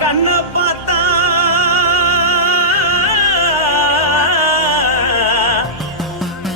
கண்ண பார்த்தா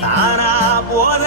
தானா போல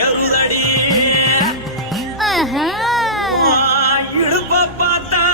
எருதடி இடுப்ப பார்த்தா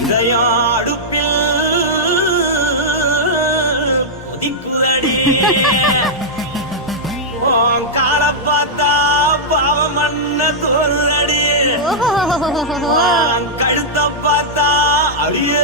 இதயம் அடுப்பில் ஒதிக்குதடி கால பார்த்தா பாவம் மண்ண தோல்றடி கழுத்த பார்த்தா அடியே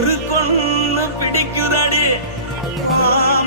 இருக்குன்னு பிடிக்குதடி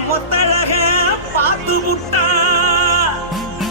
மொத்தழக பார்த்து புட்டா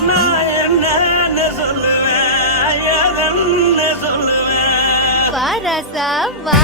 நான் என்ன சொல்லுவேன் எதன்னு சொல்லுவேன் வாராசா வா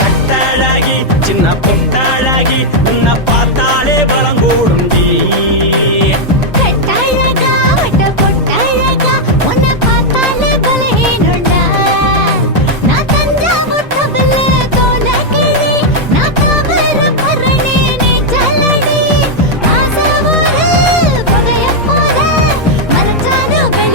கட்டழகி சின்ன பொட்டழகி உன்னை பார்த்தாலே பலங்கூடும்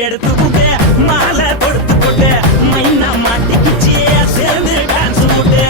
எடுத்துக்கிட்டு மாலை கொடுத்துக்கிட்டு மைனா மாட்டிக்கிச்சு சேர்ந்து டான்ஸ் போட்டு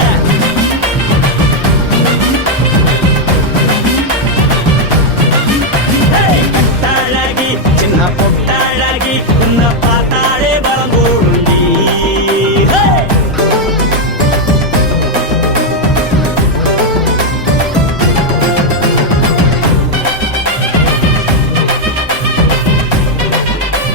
கட்டழகி சின்ன பொட்டழகி உன்னை பார்த்தாலே பலம் கூடுண்டி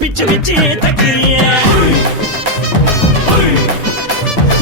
பிச்சு பிச்சு தக்கிறிய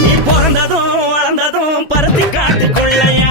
நீ பிறந்ததும் வளர்ந்ததும் பருத்தி காட்டுக்குள்ளையா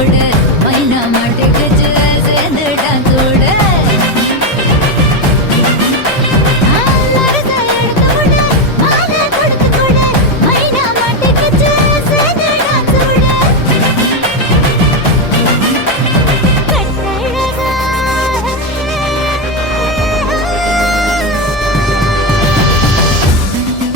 கொடு மைனா மாட்டுக்குச்சு சேர்ந்து டான்ஸ் ஓடு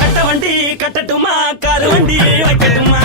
கட்ட வண்டி கட்டட்டுமா காரு வண்டி வைக்கட்டுமா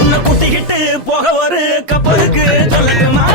உன்னை கூட்டிக்கிட்டு போக ஒரு கப்பலுக்கு சொல்லட்டுமா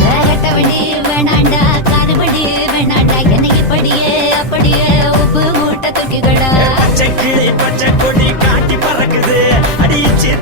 வேகட்டவடி வேணாண்டா காதுபடி வேணாண்டா என்னைக்கு படியே அப்படியே உப்பு மூட்டை தூக்கிக்கடா பச்சை கிளி பச்சை கொடி காட்டி பறக்குது அடி இச்சி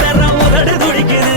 தர உதடு துடிக்குது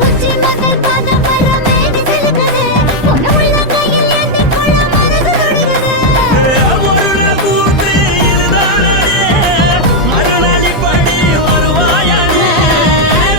உச்சி மகள் பாதம் வர மேனி சிலுக்குது உன்னை உள்ள கையில் ஏந்தி கொள்ள மனசு துடிக்குது ஒரு கூத்து இதுதானே மறுநாளி படி வருவாயானே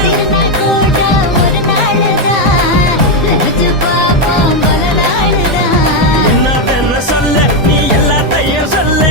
திருநாள் கூட ஒரு நாளுதான் நினைச்சு பாப்போம் பல நாளுதான் என்ன சொல்ல நீ எல்லாத்தையும் சொல்ல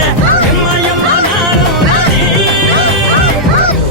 எம்மா நானும் ராணி.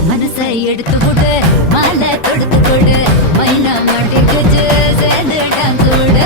மனசை எடுத்து கொடு மாலை தொடுத்து கொடு மைனா மாட்டிக்குச்சு சேர்ந்து டான்ஸ் ஓடு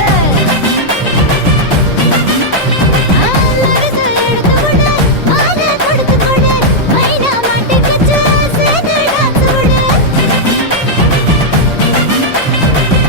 மனசை எடுத்து கொடு மாலை தொடுத்து கொடு மைனா மாட்டிக்குச்சு சேர்ந்து டான்ஸ் ஓடு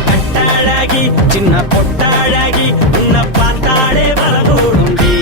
கட்டாழகி சின்ன பொட்டாழகி உன்னை பார்த்தாலே வரகூடுண்டி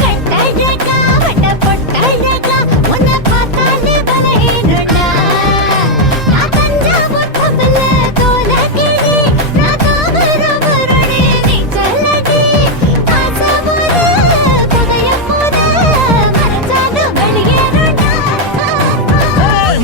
கட்டழகா வட்ட பொட்டழகா உன்னை பார்த்தாலே பலஹீனடா நான் தஞ்சாவூர் கப்பல்ல தோலகிழி நான் தாமிரபரணி நீ சொல்லடி தாசாவூர் புகையப்பூத மறைச்சாக வெளியேறடா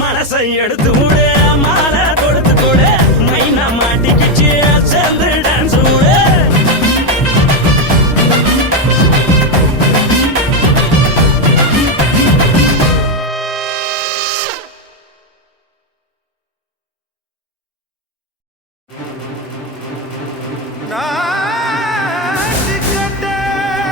மனசை எடுத்து விடு மாலை கொடுத்து கொடு மைனா மாட்டிக்கிச்சு சேர்ந்து டான்ஸ் விடு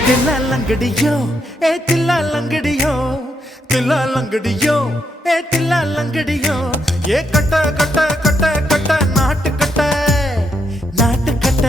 தில்லாலங்கடியோ ஏ தில்லாலங்கடியோ தில்லாலங்கடியோ ஏ தில்லாலங்கடியோ ஏ கட்ட கட்ட கட்ட கட்ட நாட்டு கட்ட நாட்டு கட்ட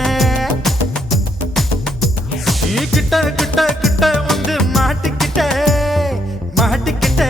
நீ கிட்ட கிட்ட கிட்ட வந்து மாட்டிக்கிட்ட மாட்டிக்கிட்ட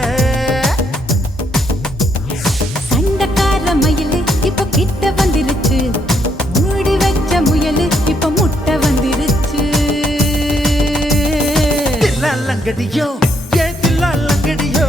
சண்டக்கார மயிலு இப்ப கிட்ட வந்துருச்சு மூடி வச்ச முயலு இப்ப முட்டை வந்துருச்சு தில்லாலங்கடியோ ஏ தில்லாலங்கடியோ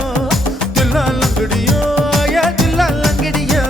தில்லாலங்கடியோ ஏ தில்லாலங்கடியோ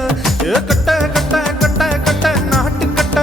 ஏ கட்ட கட்ட கட்ட கட்ட நாட்டு கட்ட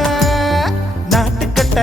நாட்டு கட்ட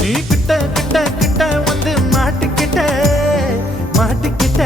நீ கிட்ட கிட்ட கிட்ட வந்து மாட்டிக்கிட்ட மாட்டிக்கிட்ட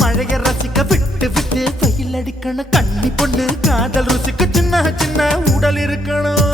மழைய ரசிக்க விட்டு விட்டு வெயில் அடிக்கணும் கண்ணி பொண்ணு காதல் ருசிக்க சின்ன சின்ன உடல் இருக்கணும்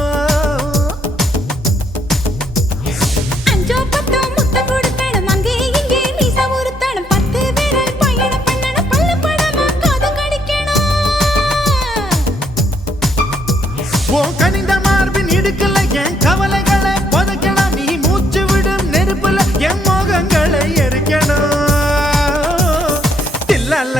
அஞ்சோ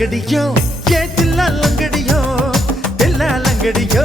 தில்லாலங்கடியோ ஏ தில்லாலங்கடியோ தில்லாலங்கடியோ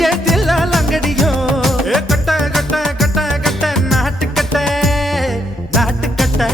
ஏ தில்லாலங்கடியோ ஏ கட்ட கட்ட கட்ட கட்ட நாட்டு கட்ட நாட்டு கட்ட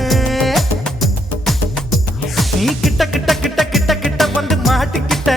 நீ கிட்ட கிட்ட கிட்ட கிட்ட கிட்ட வந்து மாட்டிக்கிட்ட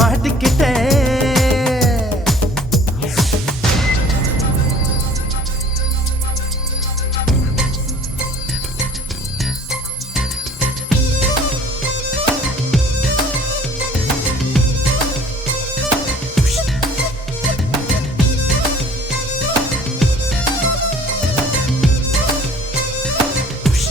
மாட்டிக்கிட்ட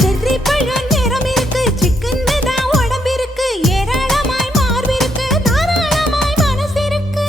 செர்ரி பழம் நிறம் இருக்கு சிக்கன் தான் உடம்பிருக்கு ஏராளமாய் மார்பிருக்கு தாராளமாய் மனசு இருக்கு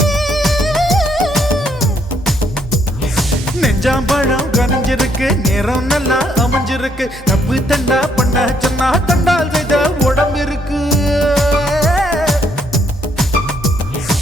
நெஞ்சாம்பழம் கனிஞ்சிருக்கு நிறம் நல்லா அமைஞ்சிருக்கு தப்பு தண்டா பண்ண சொன்னா தண்டால் செய்த உடம்பு இருக்கு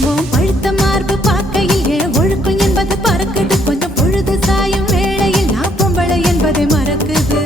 உன் பழுத்த மார்பு பார்க்கையில் என் ஒழுக்கம் என்பது பறக்குது கொஞ்சம் பொழுது சாயும் வேளையில் நான் பொம்பளை என்பதை மறக்குது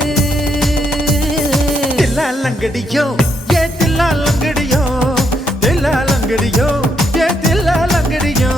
தில்லாலங்கடியோ ஏ தில்லாலங்கடியோ தில்லாலங்கடியோ ஏ தில்லாலங்கடியோ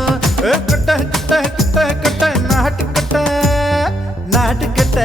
கட்ட கட்ட கட்ட கட்ட நாட்டு கட்ட நாட்டு கட்ட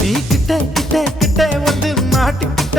நீ கிட்ட கிட்ட கிட்ட வந்து மாட்டிக்கிட்ட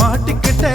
மாட்டிக்கிட்ட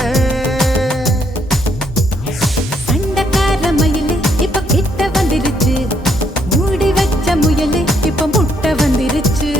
சண்டக்கார மயிலு இப்ப கிட்ட வந்துருச்சு மூடி வச்ச முயலு இப்ப முட்டை வந்துருச்சு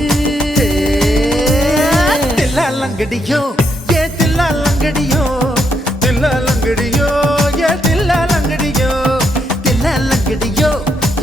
தில்லாலங்கடியோ ஏ தில்லாலங்கடியோ தில்லாலங்கடியோ ஏ தில்லாலங்கடியோ தில்லாலங்கடியோ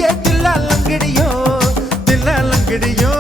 ஏ தில்லாலங்கடியோ தில்லாலங்கடியோ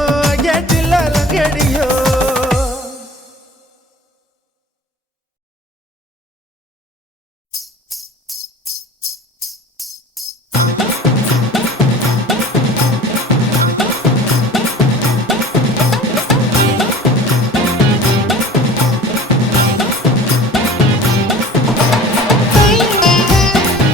ஏ தில்லாலங்கடியோ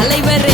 தலைவர்.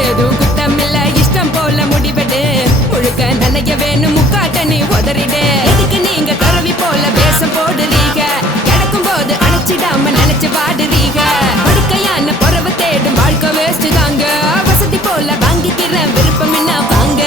ஏதும் குத்தமில்ல இஷ்டம் போல முடிவெடு. முழுக்க நனைய வேணும் முக்காட்ட நீ உதறிடு. எதுக்கு நீங்க கருவி போல வேஷம் போடுறீங்க? கிடக்கும் போது அணைச்சிடாம நினைச்சு வாடுறீங்க. படுக்கையான பொறவை தேடும் வாழ்க்கை வேஸ்ட் தாங்க. வசதி போல வாங்கிக்கிற விருப்பம் என்ன வாங்க.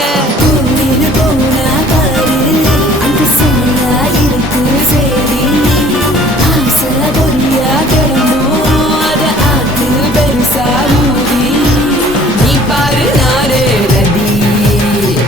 நீ பாரு நாரு ரதி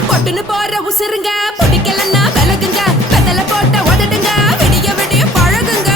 பொட்டுன்னு போற உசுருங்க. பிடிக்கலன்னா விலகுங்க. வெத்தல போட்ட உதடுங்க. விடிய விடிய பழகுங்க.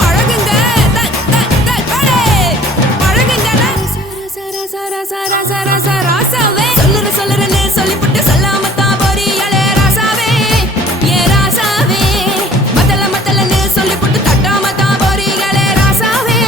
பழகுங்க பழகுங்க. ராசாவே சொல்லுறன்னு சொல்லிவிட்டு சொல்லாம தான் போறியாளே ராசாவே. ஏ ராசாவே மத்தலன்னு சொல்லிவிட்டு தட்டாம தான் போறீங்களே ராசாவே.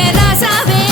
ஏ ராசாவே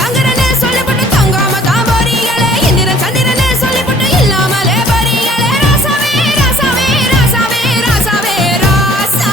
தங்குறன்னு சொல்லிவிட்டு தங்காம தான் போறீங்களே. இந்திரன் சந்திரன்னு சொல்லிவிட்டு இல்லாமலே போறீங்களே ராசாவே. ராசாவே ராசாவே ராசாவே ராசா.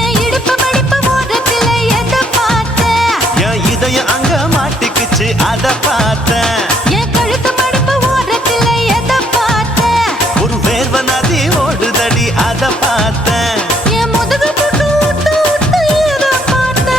என் இடுப்பு மடிப்பு ஓரத்துல எதை பார்த்த? என் இதயம் அங்க மாட்டிக்குச்சு அத பார்த்தேன். என் கழுத்து மடிப்பு ஓரத்துல எதை பார்த்த? ஒரு வேர்வ நதி ஓடுதடி அத பார்த்தேன். என் முதுகு புட்டு ஊத்து ஊத்து எதை பார்த்த?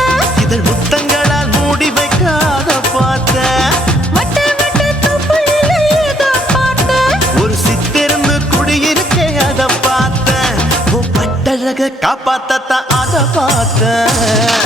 இதழ் முத்தங்களால் மூடி வைக்க அத பார்த்தேன். வட்ட வட்ட தொப்புளில எதை பார்த்த? ஒரு சித்திருந்து குடியிருக்கே அத பார்த்தேன். உன் பட்டழக காப்பாத்தத்தான் அத பார்த்தேன்.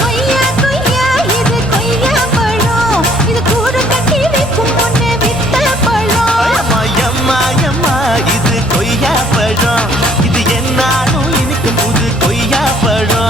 கொய்யா கொய்யா இது கொய்யா பழம். இது கூட கட்டி வைக்கும் முன்னே வித்த பழம். அம்மா எம்மா எம்மா இது கொய்யா பழம். இது என்னாலும் இனிக்கும் புது கொய்யா பழம்.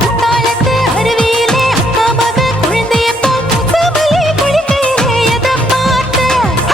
குத்தாலத்து அருவியிலே அக்கா மக குழந்தைய போல் முகமலே குளிக்கையிலே எதை பார்த்த?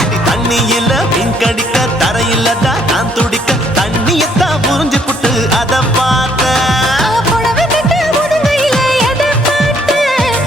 அடி தண்ணியில மீன் கடிக்க தரையில தான் நான் துடிக்க தண்ணியத்தான் புரிஞ்சு புட்டு அத பார்த்தேன். புடவை கட்ட முதுகையிலே எதை பார்த்த?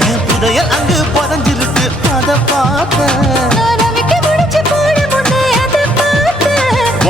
என் புதையல் அங்கு புதஞ்சிருக்கு அத பார்த்தேன். நான் ரவிக்கு முடிச்சு போட முன்னே எதை பார்த்த?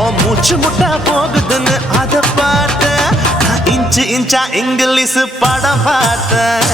உன் மூச்சு முட்டா போகுதுன்னு அத பார்த்தேன். நான் இன்ச்சா இங்கிலீஷ் படம் பார்த்தேன்.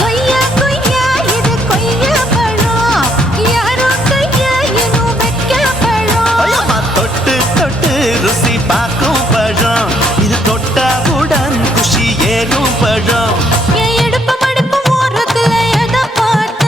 கொய்யா கொய்யா இது கொய்யா பழம். யாரோ கையா இன்னும் வைக்க பழம். ஐயம்மா தொட்டு தொட்டு ருசி பார்க்கும் பழம். இது தொட்டாவுடன் குஷி ஏறும் பழம். என் இடுப்பு மடிப்பு ஓரத்துல எதை பார்த்த?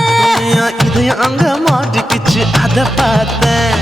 என் இதயம் அங்க மாட்டிக்குச்சு அத பார்த்தேன்.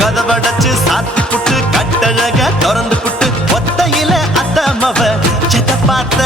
கதவடைச்சு சாத்தி புட்டு கட்டழக திறந்து புட்டு ஒத்தையில அத்தமவ செத்த பார்த்த.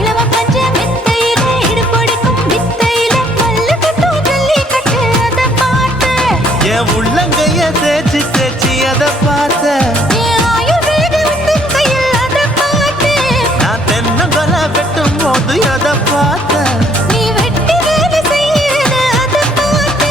இளவ பஞ்ச மெத்தையிலே இடுப்பொடிக்கும் வித்தையில மல்லு கட்டும் ஜல்லி கட்டு அதை பார்த்த. என் உள்ளங்கைய தேய்ச்சி தேய்ச்சி அத பார்த்த. என் ஆயுர்வேத உந்தன் கையில் அதை பார்த்த. நான் தென்னங்கொலை வெட்டும் போது அத பார்த்த. நீ வெட்டி வேலை செய்யறது அதை பார்த்த.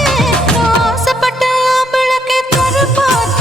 நான் ஆசைப்பட்ட ஆம்பளுக்கு தர பார்த்த.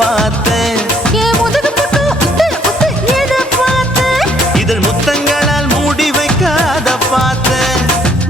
பார்த்தேன். என் முதுகு பக்கம் உத்து உத்து எதை பார்த்தேன்? இதழ் முத்தங்களால் மூடி வைக்காத பார்த்தேன்.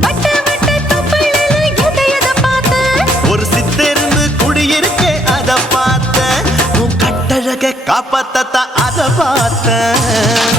வட்ட வட்ட தொப்பையில எதை பார்த்தேன்? ஒரு சித்தெரும்பு குடியிருக்கே அத பார்த்தேன். உன் கட்டழக காப்பாத்தத்தா அத பார்த்தேன்.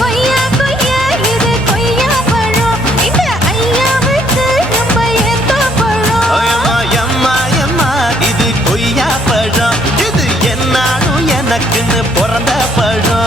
கொய்யா கொய்யா இது கொய்யா பழம், இந்த ஐயாவுக்கு நம்ம ஏத்த பழம். அம்மா எம்மா எம்மா இது கொய்யா பழம். இது என்னாலும் எனக்குன்னு பிறந்த பழம்.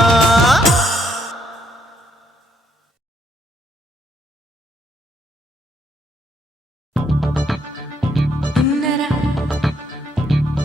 உன்னரா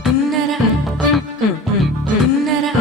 உன்னரா உன்னரா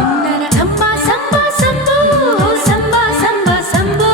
உன்னரா சம்பா சம்பா சம்போ சம்பா சம்பா சம்போ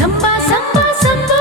சம்பா சம்பா சம்போ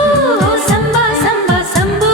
சம்பா சம்பா சம்போ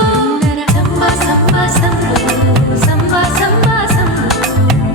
சம்பா சம்பா சம்போ சம்பா சம்பா சம்போ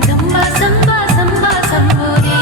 சம்பா சம்பா சம்பா சம்போரே.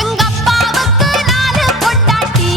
எங்க அப்பாவுக்கு 4 பொண்டாட்டி,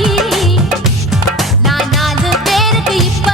நான் 4 பேருக்கு இப்ப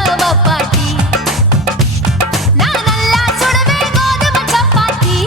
பாட்டி. நான் நல்லா சுடுவேன் கோதுமை சப்பாத்தி,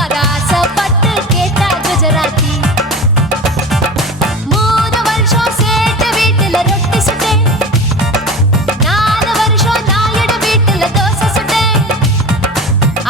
அத ஆசைப்பட்டு கேட்டா குஜராத்தி. 3 வருஷம் சேட்டு வீட்டுல ரொட்டி சுட்டேன், 4 வருஷம் நாயுடு வீட்டுல தோசை சுட்டேன்,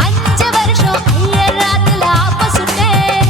5 வருஷம் ஐயராத்துல ஆப்ப சுட்டேன்,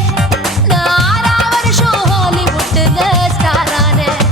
நான் 6 வருஷம் ஹாலிவுட்ல ஸ்டார் ஆனேன்.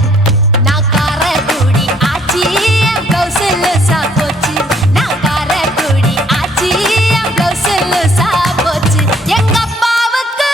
நான் காரக்குடி ஆச்சி என் பிளவுஸ்ல சாப்போச்சு, நான் காரக்குடி ஆச்சி என் பிளவுஸ்ல சாப்போச்சு. எங்க அப்பாவுக்கு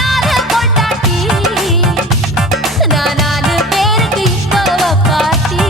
4 பொண்டாட்டி, நான் 4 பேருக்கு இப்ப பாட்டி.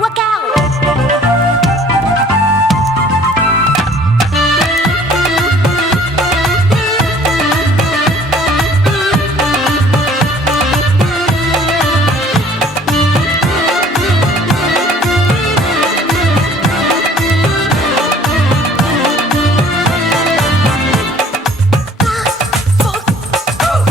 Work out.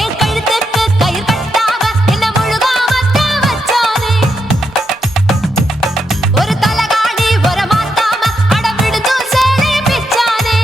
என் கழுத்துக்கு கயிறு கட்டாம என்ன முழுகாமத்தான் வச்சானே, ஒரு தலகாணி ஒரு மாத்தாம அடம் விடுதும் சேலை பிச்சானே,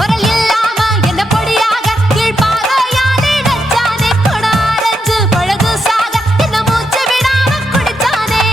உரல் இல்லாம என்ன பொடியாக கீழ்பாகையாலே நச்சானே, கொடாரஞ்சு பழகு சாக என்ன மூச்சு விடாம குடிச்சானே,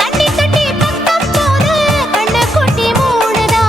தண்ணி தொட்டி பக்கம் போன கண்ணு குட்டி மூணுதா,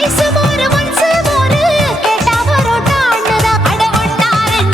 ஐசு மோரு ஒன்சு மோரு கேட்டா பரோட்டான்னுதா, அட 1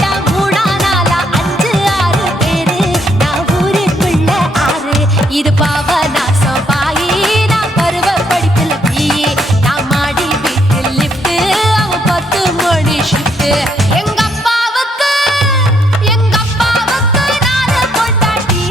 2 3 4 5 6 பேரு, நான் ஊருக்குள்ள 6, இது பாவநாசம் பாயி, நான் பருவ படிப்புல பிஏ, நான் மாடி வீட்டில் லிஃப்ட், அவன் 10 மணி ஷிஃப்ட். எங்க அப்பாவுக்கு 4 பொண்டாட்டி,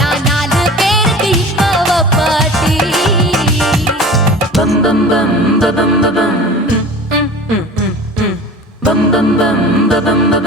நான் 4 பேருக்கு இப்ப பாட்டி. பம் பம் பம் பம் பம் bum bum bum bum bum bum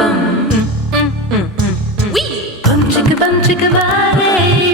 bum chicka body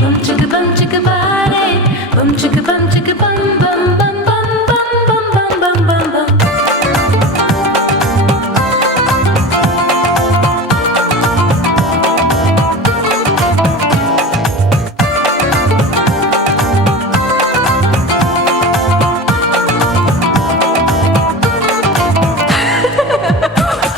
bum chicka body bum chicka bum bum bum bum bum bum bum bum bum.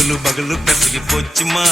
பகலு பகலு பெசகி போச்சுமா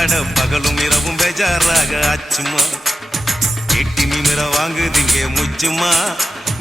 அட பகலும் இரவும் பேஜாராக ஆச்சுமா எட்டி நிமிர வாங்குதிங்க முச்சுமா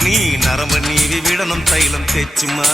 நீ நரம்ப நீவி விடணும் தைலம் தேச்சுமா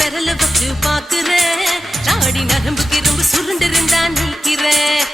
விரல வச்சு பாக்குறேன் நாடி நரம்பு கிரும்பு சுருண்டு இருந்தா நீக்கிறேன்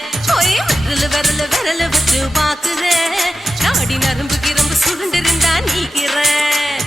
விரல வச்சு பாக்குறேன் நாடி நரம்பு கிரும்பு சுருண்டு இருந்தா நீக்கிறேன்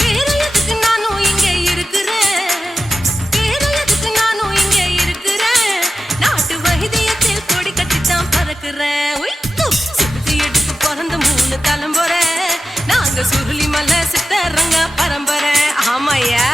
வேற எதுக்கு நானும் இங்க இருக்கிறேன் வேற எதுக்கு நானும் இங்க இருக்கிறேன் நாட்டு வைத்தியத்தில் கொடி கட்டித்தான் பறக்கிறேன் சுத்தி எடுத்து பிறந்த 3 தலைமுறை நாங்க சுருளி மலை சித்தரங்க பரம்பரை ஆமாயா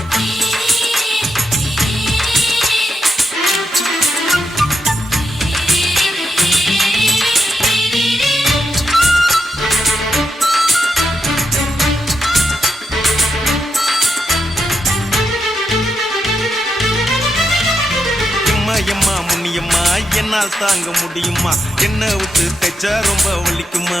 எம்மா முன்னியம்மா என்னால் தாங்க முடியுமா என்ன விட்டு தைச்சா ரொம்ப வலிக்குமா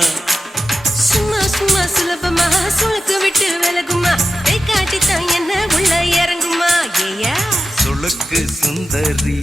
சும்மா சும்மா சுலபமா சுளுக்கு விட்டு விலகுமா கை காட்டித்தான் என்ன உள்ள இறங்குமா ஏயா சுளுக்கு சுந்தரி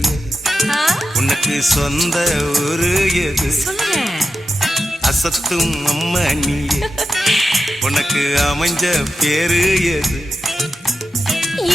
உனக்கு சொந்த ஊரு எது சொல்றேன் அசத்தும் அம்மா நீ உனக்கு அமைஞ்ச பேரு எது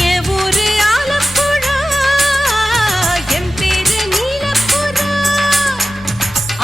என் ஊரு ஆலப்புழா என் பேரு நீலப்புறா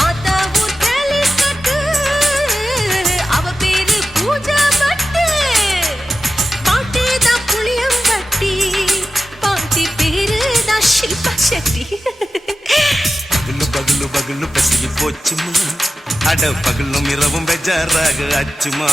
ஆத்தா ஊர் கேலிக்கட்டு அவ பேரு பூஜா பட்டு பாட்டி தான் புளியம்பட்டி பாட்டி பேரு தான் ஷில்பா செட்டி பகலு பகலு பகலு பெசகி போச்சுமா அட பகலும் இரவும் பெஜாராக ஆச்சுமா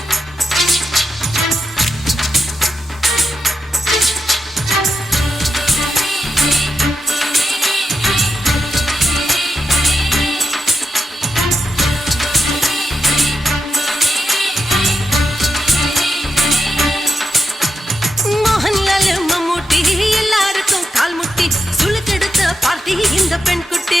இந்த பெண் குட்டி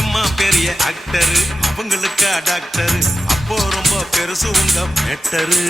எம்மா பெரிய ஆக்டர் அவங்களுக்கு டாக்டர் அப்போ ரொம்ப பெருசு உங்க மேட்டரு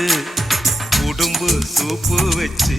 உடும்பு சூப்பு வச்சு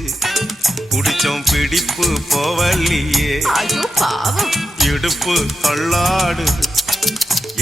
குடிச்சோம் பிடிப்பு போவல்லையே ஐயோ பாவம் இடுப்பு தள்ளாடு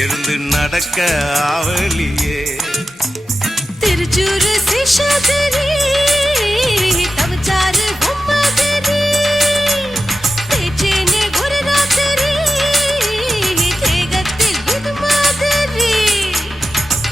எழுந்து நடக்க ஆவலியே திருச்சூரு சிஷாதிரி தவச்சாரு பொம்மதிரி தேச்சேனே ஒரு ராத்திரி தேகத்தில் இது மாதிரி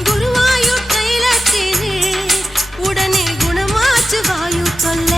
குருவாயூர் தைலத்தினே உடனே குணமாச்சு வாயு சொல்ல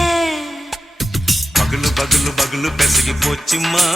பகலு பகலு பகலு பெசகி போச்சுமா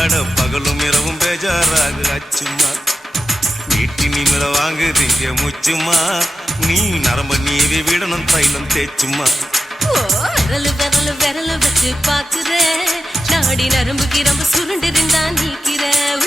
அட பகலும் இரவும் பேஜாராக ஆச்சுமா நீட்டி நிமிர வாங்குதிங்க முச்சுமா நீ நரம்ப நீவி விடணும் தைலம் தேச்சுமா விரல வச்சு பாக்குறேன் நாடி நரம்பு கிரம்பு சுருண்டு இருந்தா நீக்கிறேன்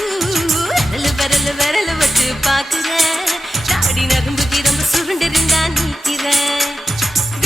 விரல வச்சு பாக்குறேன் நாடி நரம்பு கிரம்பு சுருண்டு இருந்தா நீக்கிறேன்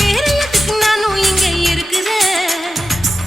வேற எதுக்கு நானும் இங்க இருக்கிறேன்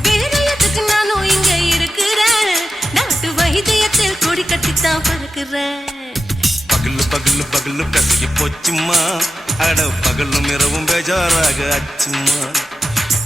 வேற எதுக்கு நானும் இங்க இருக்கிறேன் நாட்டு வைத்தியத்தில் கொடி கட்டித்தான் பறக்கிறேன் பகலு பகலு பகலு பெசகி போச்சுமா அட பகலும் இரவும் பேஜாராக ஆச்சுமா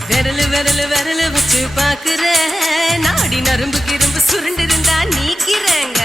விரல வச்சு பாக்குறேன் நாடி நரம்பு கிரம்பு சுருண்டு இருந்தா நீக்கிறேங்க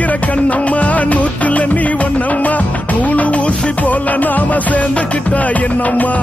விக்கிற கண்ணம்மா நூத்துல நீ ஒண்ணம்மா நூலு ஊசி போல நாம சேர்ந்துக்கிட்டா என்னம்மா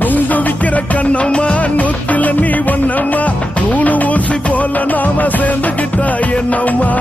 நுங்கு விக்கிற கண்ணம்மா நூத்துல நீ ஒண்ணம்மா நூலு ஊசி போல நாம சேர்ந்துக்கிட்டா என்னம்மா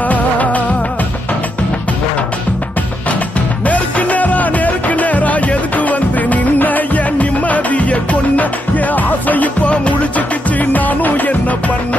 நேருக்கு நேரா எதுக்கு வந்து நின்ன என் நிம்மதிய கொன்ன என் ஆசை இப்ப முடிச்சுக்கிச்சு நானும் என்ன பண்ண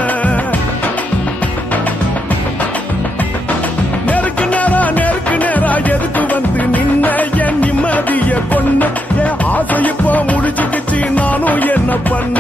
நேருக்கு நேரா எதுக்கு வந்து நின்ன என் நிம்மதிய கொன்ன என் ஆசை இப்ப முடிச்சுக்கிச்சு நானும் என்ன பண்ண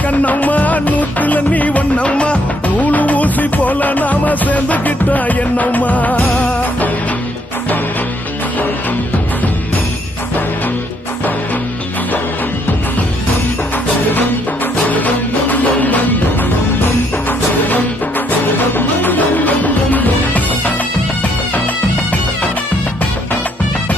கண்ணம்மா நூத்துல நீ ஒண்ணம்மா நூலு ஊசி போல நாம சேர்ந்துக்கிட்டா என்னம்மா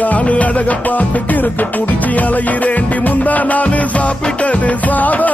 காலு அழக பார்த்துக்கு இருக்கு புடிச்சி அலையிறேண்டி முந்தா நாலு சாப்பிட்டது சாதா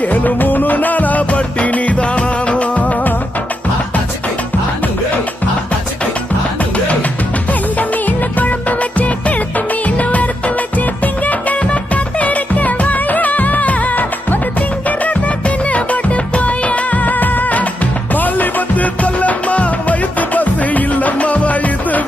கேளு 3 நாளா பட்டினி தானானோ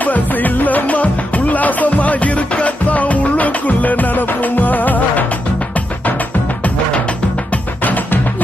பஸ் இல்லம்மா உல்லாசமா இருக்கத்தான் உள்ளுக்குள்ள நடப்புமா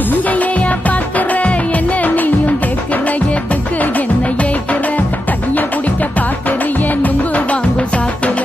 இங்கேயா பாக்குற என்ன நீயும் கேக்குற எதுக்கு என்ன ஏக்குற கைய குடிக்க பாக்குறிய நுங்கு வாங்கு சாக்குற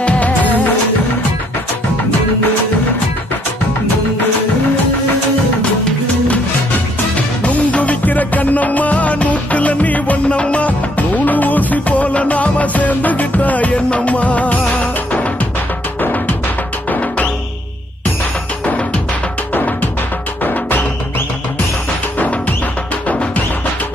நுங்கு விக்கிற கண்ணம்மா நூத்துல நீ ஒண்ணம்மா நூலு ஊசி போல நாம சேர்ந்துகிட்டா என்னம்மா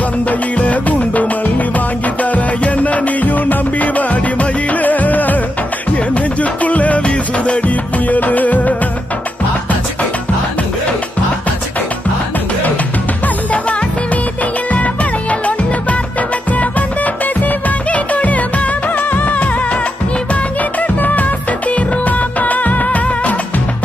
சந்தையில குண்டு மல்லி வாங்கி தர என்ன நீயும் நம்பி வாடி மயில என் நெஞ்சுக்குள்ள வீசுதடி புயலு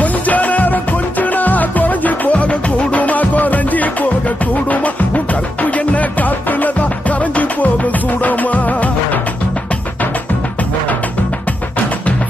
கொஞ்ச நேரம் கொஞ்சனா குறைஞ்சி போக கூடுமா குறைஞ்சி போக கூடுமா உன் கற்பு என்ன காத்துலதான் கரைஞ்சி போக சூடமா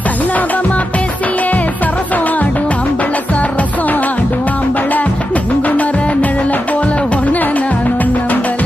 சல்லாபமா பேசியே சரசம் ஆடும் அம்பள சரசம் ஆடும் அம்பள நுங்கு மர நிழல போல ஒன்ன நானும் நம்பல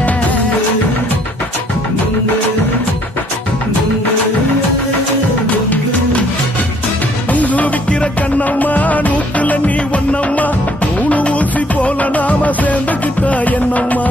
நுங்கு விக்கிற கண்ணம்மா நூத்துல நீ ஒண்ணம்மா நூலு ஊசி போல நாம சேர்ந்துக்கிட்டா என்னம்மா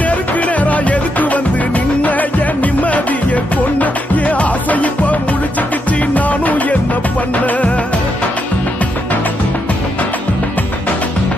நேருக்கு நேரா எதுக்கு வந்து நின்ன என் நிம்மதிய கொன்ன என் ஆசை இப்ப முடிச்சுக்கிச்சு நானும் என்ன பண்ண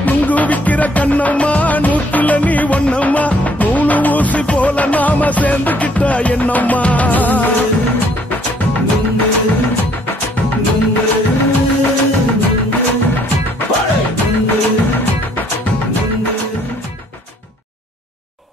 நுங்கு விக்கிற கண்ணம்மா நூத்துல நீ ஒண்ணம்மா நூலு ஊசி போல நாம சேர்ந்துக்கிட்டா என்னம்மா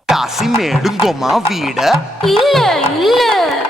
కాశీమేడుంగోమా వీడ இல்ல இல்ல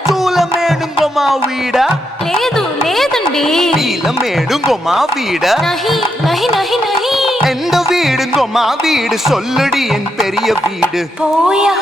తూలమేడుంగోమా వీడ లేదు లేదండి నీలమేడుంగోమా వీడ நஹி நஹி நஹி நஹி எந்த வீடுங்கோமா வீடு சொல்லுடி என் பெரிய வீடு போயா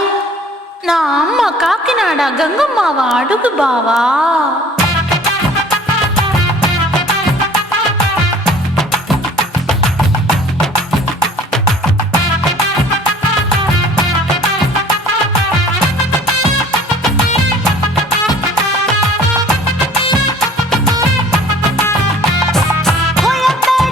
நான் அம்மா காக்கிநாடா கங்கம்மாவா அடுகு பாவா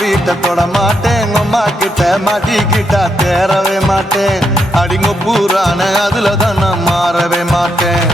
வீட்டை தொட மாட்டேன் அம்மா கிட்ட மாட்டிக்கிட்டா தேரவே மாட்டேன் அடிங்க பூரான அதுல தான் நான் மாறவே மாட்டேன்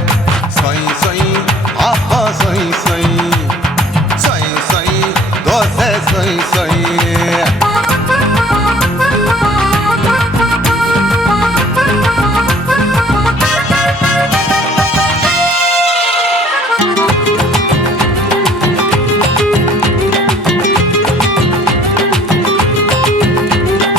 சொய் சொய் அப்பா சொய் சொய் சொய் சொய் தோசை சொய் சொய்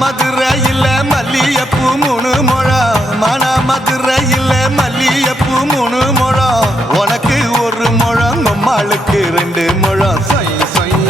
மதுரையில் மல்லியப்பூ 3 முழம் மன மதுரையில் மல்லியப்பூ 3 முழம் உனக்கு 1 முழம் அம்மாளுக்கு 2 முழம் சொய் சொய்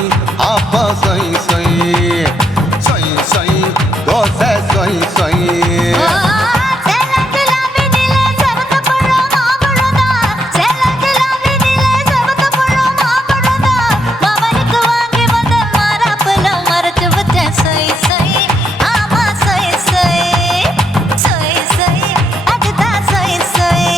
அப்பா சொய் சொய் சொய் சொய் தோசை சொய் சொய்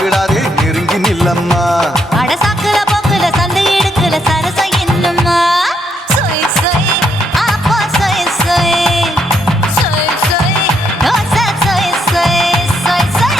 விடாதே நெருங்கி நில்லம்மா அடசாக்குல போக்குல சந்தை எடுக்கல சரச என்னம்மா சொய் சொய் அப்பா சொய் சொய் சொய் சொய் தோசை சொய் சொய் சொய் சொய்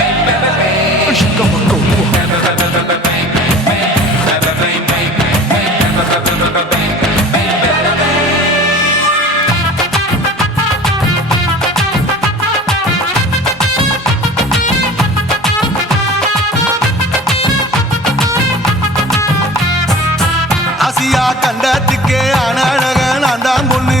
கண்டத்துக்கே அனழக நான் தான் பொண்ணு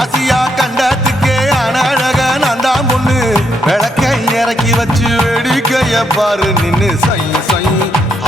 ஆசியா கண்டத்துக்கே அனழக நான் தான் பொண்ணு விளக்கை இறக்கி வச்சு வேடிக்கைய பாரு நின்னு சொய் சொய்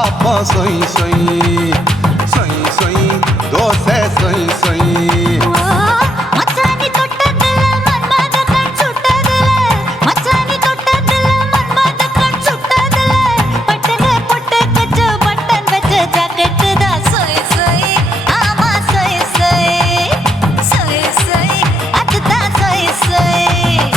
அப்பா சொய் சொய் சொய் சொய் தோசை சொய் சொய்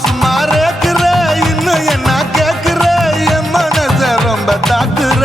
சும்மா ரேக்குற இன்னும் என்ன கேக்குற என் மனச ரொம்ப தாக்குற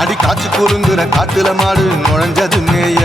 அடி காய்ச்சி குறுங்குற காட்டுல மாடு நுழைஞ்சது மேய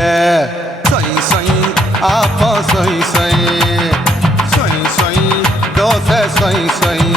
சொய் சொய் அப்பா சொய் சொய் சொய் சொய் தோசை சொய் சொய்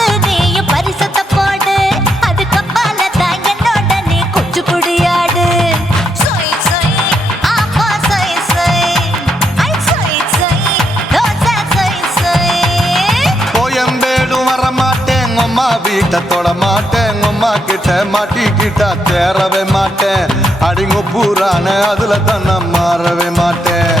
வீட்டை தொட மாட்டேன் அம்மா கிட்ட மாட்டிக்கிட்டா தேரவே மாட்டேன் அடிங்க பூரான அதுல தான் நான் மாறவே மாட்டேன்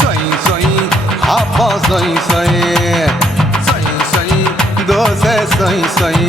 சொய் சொய் அப்பா சொய் சொய் சொய் சொய் தோசை சொய் சொய்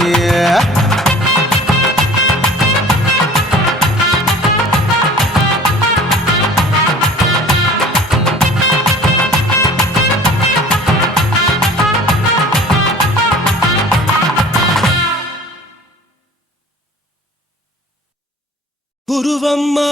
குருவம்மா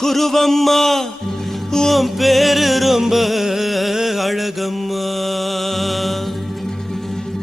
குருவம்மா உன் பேரு ரொம்ப அழகம்மா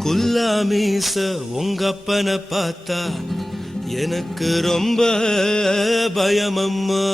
குல்லாமீச உங்க அப்பனை பார்த்தா எனக்கு ரொம்ப பயமம்மா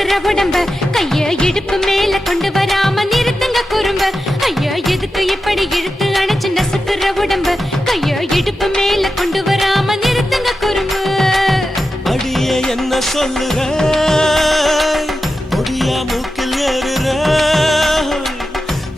நசுக்குற உடம்ப கைய இடுப்பு மேல கொண்டு வராம நிறுத்துங்க குறும்ப ஐயா எதுக்கு இப்படி இழுத்து அணைச்சு நசுக்குற உடம்ப கைய இடுப்பு மேல கொண்டு வராம நிறுத்துங்க குறும்ப அடியே என்ன சொல்லுற முடியா மூக்கில் ஏறுற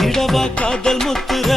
இடவா காதல் முத்துற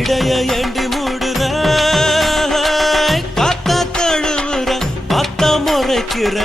இடைய ஏண்டி மூடுற காத்தா தழுவுற பார்த்தா முறைக்கிற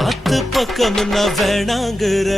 பத்து பக்கம் நான் வேணாங்குற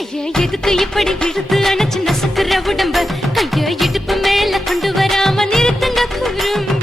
ஐயா எதுக்கு இப்படி இழுத்து அணைச்சு நசுக்குற உடம்ப கைய இடுப்பு மேல கொண்டு வராம நிறுத்துங்க குறும்ப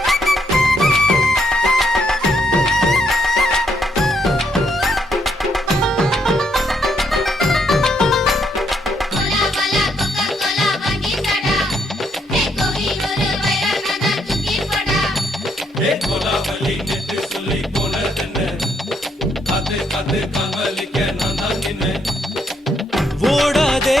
ஓடாதே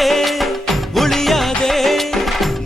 ஒளியாதே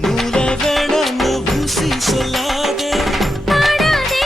நூல வேணான்னு ஊசி சொல்லாதே பாடாதே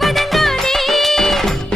வதங்காதே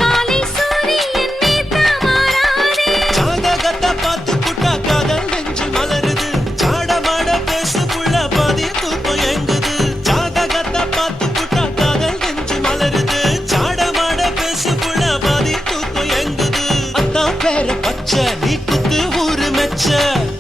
காலை சூரியன் மீத மாறாதே ஜாதகத்தை பார்த்து புட்டா காதல் நெஞ்சு மலருது சாடமாட பேசு புள்ள பாதி தூக்கம் எங்குது ஜாதகத்தை பார்த்து புட்டா காதல் நெஞ்சு மலருது சாடமாட பேசு புள்ள பாதி தூக்கம் எங்குது அத்தான் பேர பச்சை நீ குத்து ஊரு மெச்ச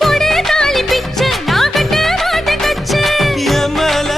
போடே தாலி பிச்சை நான் கட்ட மாட்ட கச்சை என் மேல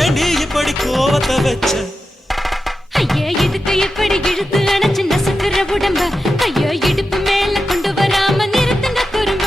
ஏண்டி இப்படி கோவத்தை வச்ச ஐயா எதுக்கு இப்படி இழுத்து அணைச்சு நசுக்குற உடம்ப கைய இடுப்பு மேல கொண்டு வராம நிறுத்துங்க குறும்ப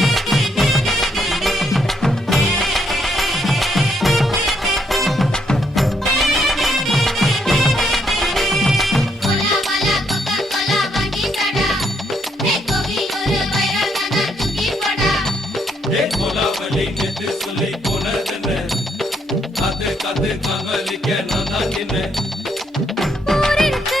ஊரிருக்கு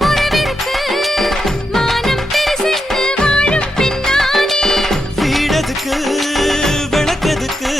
உறவிருக்கு மானம் பெருசென்னு வாழும் பின்னானே வீடதுக்கு விளக்கதுக்கு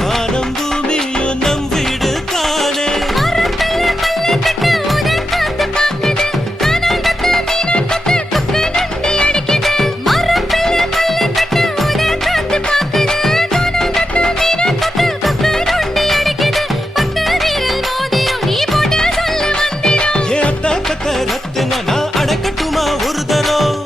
வானம் பூமியும் நம் வீடு தானே மரத்துல மல்லி கட்டு உதன் காத்து பாக்குது கானாங்கத்து மீன் கொத்து கொக்கு நண்டி அடிக்குது மரத்துல மல்லி கட்டு உதன் காத்து பாக்குது கானாங்கத்து மீன் கொத்து கொக்கு நண்டி அடிக்குது பத்து வீரல் மோதியும் நீ போட்ட சொல்ல வந்திடும் ஏ அத்த கத்த ரத்தின நான் அடக்கட்டுமா ஒரு தரம்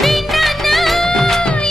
பின்னானா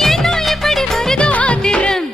ஏனோ இப்படி வருதோ ஆத்திரம்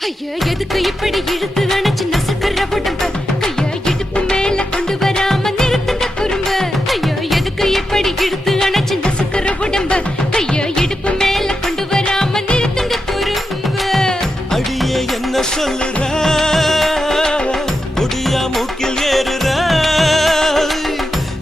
ஐயா எதுக்கு இப்படி இழுத்து அணைச்சு நசுக்குற உடம்ப கைய இடுப்பு மேல கொண்டு வராம நிறுத்துங்க குறும்ப ஐயா எதுக்கு இப்படி இழுத்து அணைச்சு நசுக்குற உடம்ப கைய இடுப்பு மேல கொண்டு வராம நிறுத்துங்க குறும்ப அடியே என்ன சொல்லுற முடியா மூக்கில் ஏறுற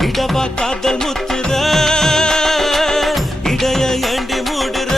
இடவா காதல் முத்துற இடைய ஏண்டி மூடுற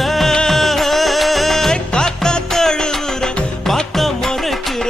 காத்தா தழுவுற பார்த்தா முறைக்கிற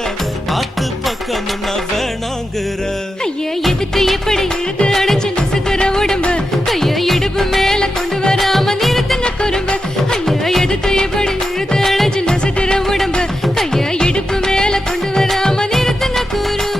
பார்த்து பக்கம் நான் வேணாங்குற ஐயா எதுக்கு இப்படி இழுத்து அணைச்சு நசுக்குற உடம்ப கைய இடுப்பு மேல கொண்டு வராம நிறுத்துங்க குறும்ப ஐயா எதுக்கு இப்படி இழுத்து அணைச்சு நசுக்குற உடம்ப கைய இடுப்பு மேல கொண்டு வராம நிறுத்துங்க குறும்ப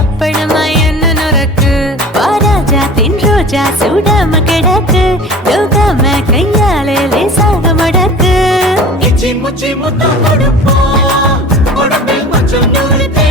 அப்பளமாயன்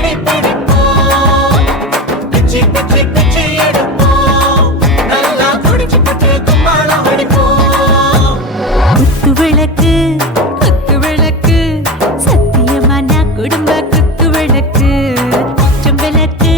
அள்ளி பிடிப்போம் பிச்சி பிச்சி பிச்சி எடுப்போம் நல்லா குடிச்சு புட்டு கும்மாளம் அடிப்போம் குத்து விளக்கு குத்து விளக்கு சத்தியமான குடும்ப குத்து விளக்கு குற்றம் விளக்கு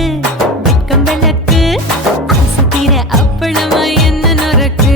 வெட்கம் விளக்கு ஆசைக்கிற அப்பளமா என்ன நொறுக்கு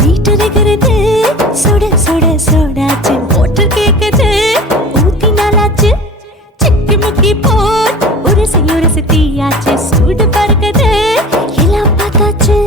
வீட்டிருக்கிறது சுட சுட சுடாச்சு மோட்டர் கேக்குது ஊத்தி நாளாச்சு சிக்கி முக்கி போல் உரசி தீயாச்சு சூடு பறக்குது எல்லாம் பார்த்தாச்சு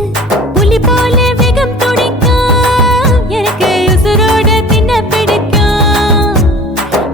புலி போல வேகம் துடிக்கும் எனக்கு உசுரோட தின்ன பிடிக்கும்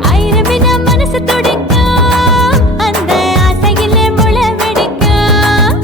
ஆயிரம் மனசு துடிக்கும் அந்த ஆசையில முளை வெடிக்கும்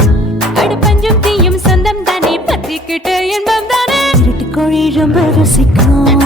அடுப்பஞ்சும் தீயும் சொந்தம் தானே பத்திக்கிட்டு என்பம் தானே இருட்டு கோழி ரொம்ப ருசிக்கும்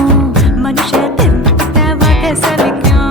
மனுஷ தெரிஞ்சுக்கிட்ட வாக்க சலிக்கும்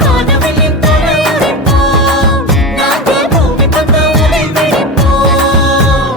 வானவெளியின் தலையுடைப்போம் நாங்கள் பூமி பந்த உடை வெடிப்போம்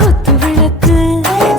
குத்து விளக்கு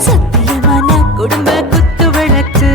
சத்தியமான குடும்ப குத்து விளக்கு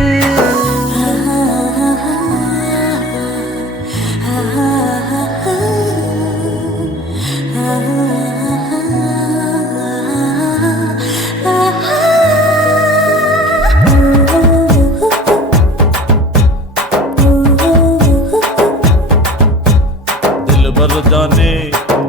दिल भर जाने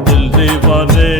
दिल दीवाने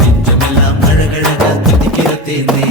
நெஞ்சமெல்லாம் அழகழகா துதிக்கிற தேனே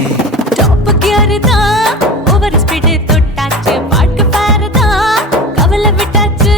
டாப் கியர் தான் ஓவர் ஸ்பீட் தொட்டாச்சு வாழ்க்கை பாரு தான் கவலை விட்டாச்சு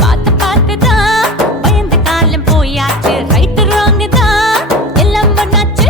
பார்த்து தான் பயந்த காலம் போயாச்சு ரைட் ராங் தான் எல்லாம் பண்ணாச்சு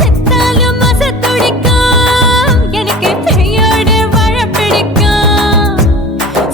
செத்தாலும் மச துடிக்கும் எனக்கு பெயோடு வாழ பிடிக்கும்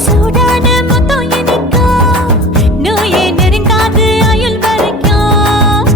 சூடான மொத்தம் எனக்கும் நோயே நெருங்காது ஆயுள் வரைக்கும்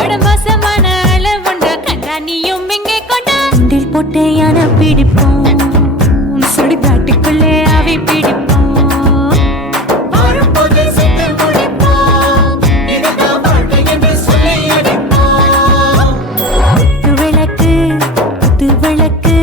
அடமோசமான அளவுண்ட கண்டானியும் இங்கே கொண்ட உண்டில் போட்டு யானை பிடிப்போம் சுடுகாட்டுக்குள்ளே அவை பிடிப்போம் வாழும்போது செத்து முடிப்போம் இதுதான் வாழ்க்கை என்று சொல்லி அடிப்போம் குத்து விளக்கு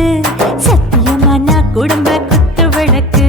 சத்தியமான குடும்ப குத்து விளக்கு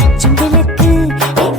அச்சும் விளக்கு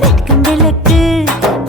வெட்கம் விளக்கு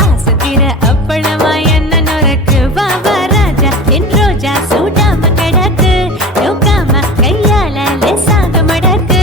ஆசைக்கிற அப்பளமா என்ன நொறுக்கு வா ராஜா என் ரோஜா சூடாம கிடக்கு நோக்காம கையால லேசாக மடக்கு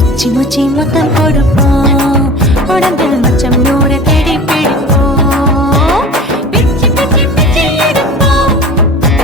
இச்சி முச்சி மொத்தம் கொடுப்போம் உடம்பில் மச்சம் நூறு தேடி பிடிப்போம் பிச்சி பிச்சி பிச்சி எடுப்போம்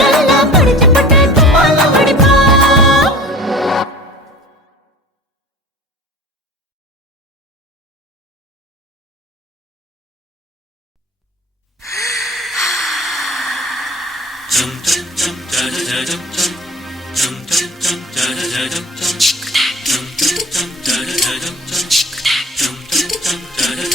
நல்லா படிச்சு போட்டு தும்மாலம் அடிப்போம்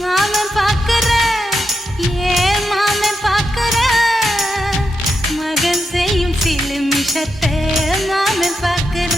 மாமன் பாக்குற ஏன் மாமன் பாக்குற மகன் செய்யும் சில மிஷத்தை மாமன் பாக்குற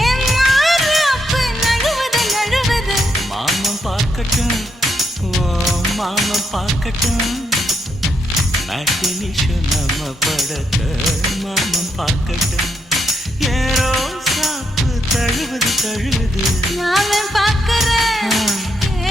ஏன் மாறாப்பு நழுவது மாமன் பார்க்கட்டும் ஓ மாமன் பார்க்கட்டும் நாட்டு நிஷம் நம்ம படத்த மாமன் பார்க்கட்டும் ஏரோ சாப்பு தழுவது மாமன் பாக்குற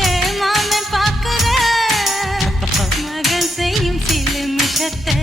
ஏன் மாமன் பாக்குற மகன் செய்யும் சில மிஷத்தை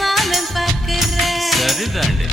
மாமன் பாக்குற சரிதாண்டி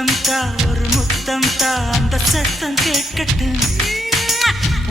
முத்தம் தா ஒரு முத்தம் தா அந்த சத்தம் கேட்கட்டும்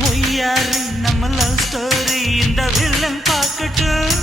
ஒய்யாரு நம்ம லவ் ஸ்டோரி இந்த வில்லன் பார்க்கட்டும்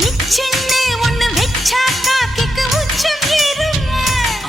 நிச்சன்னு ஒண்ணு வெச்சா காக்கிக்கு உச்சம் ஏறுமா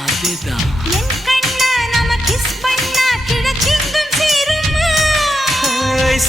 அதுதான் என் கண்ணா நாம கிஸ் பண்ணா கிழச்சிங்கும் சீருமா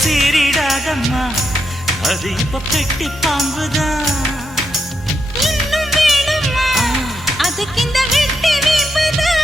சீரிடாதம்மா அது இப்ப பெட்டி பாம்புதான் இன்னும் வேணுமா அதுக்கு இந்த வெட்டி வீம்புதான்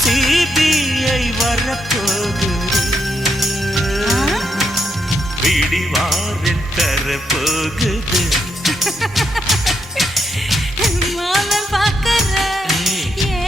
சிபிஐ வரப்போகுது பிடிவாரில் தரப்போகுது மாமன் பாக்கற ஏ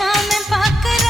மாமன் பாக்கற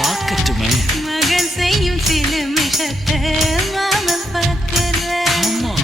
பார்க்கட்டுமே மகன் செய்யும் சில மிஷத்தை மாமன் பாக்கற ஆமா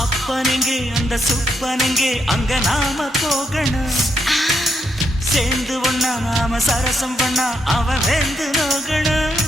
அப்பனெங்கே அந்த சுப்பனெங்கே அங்க நாம போகணும் சேர்ந்து ஒண்ணா நாம சரசம் பண்ணா அவன் வெந்து நோகணும்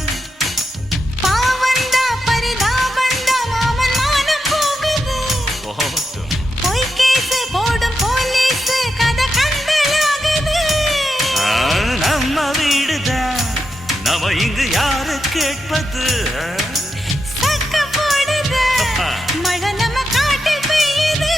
பாவந்தா பரிதாபந்தா மாமன் மானம் போகுது பொய் கேஸ் போடும் போலீஸ் கதை கண்டலாகுது நம்ம வீடுதான் நம்ம இங்கு யாரு கேட்பது சக்க போடுது மழை நம்ம காட்டில் பெய்யுது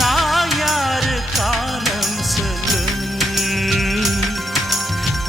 நான் யாரு காலம் சொல்லும்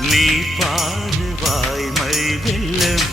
நீ பாடுவாய் மை வெல்லம்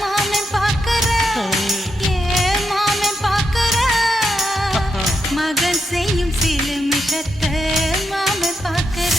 மாமன் பாக்கற ஏ மாமன் பாக்கற மகன் செய்யும் சில மிஷத்தை மாமன் பாக்கற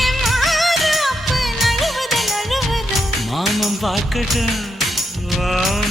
என் மாறாப்பு நழுவுது நழுவுது மாமம் பார்க்கட்டும்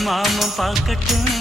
மாமம் பார்க்கட்டும்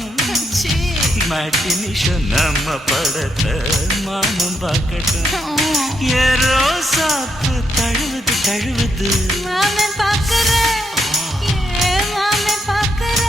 மேட்டினிஷன் நம்ம படத்தை மாமம் பார்க்கட்டும் ஏரோ சாப்பு தழுவுது தழுவுது மாமன் பாக்கற ஏ மாமன் பாக்கற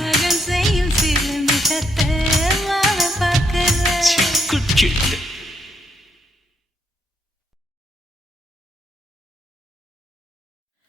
மகன் செய்யும் சில மிஷத்தை மாமன் பாக்கற குச்சிட்டு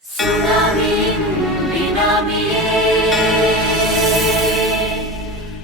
சுனாமியின் பினாமியே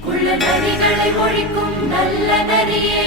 குள்ள நரிகளை ஒழிக்கும் நல்ல நரியே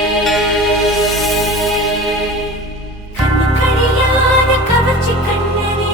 கண்ணுக்கழியாத கவர்ச்சி கண்ணனே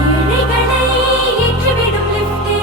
ஏழைகளை ஏற்றிவிடும் லிப்டே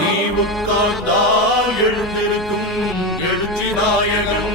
நீ உட்கார்ந்தால் எழுந்திருக்கும் எழுச்சி நாயகன்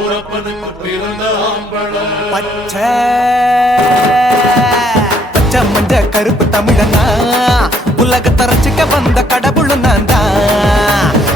உறப்பதுக்கு பிறந்த ஆம்பளம் பச்சை பச்சை மஞ்ச கருப்பு தமிழனா உலகத்தை ரசிக்க வந்த கடவுள் நான் தான்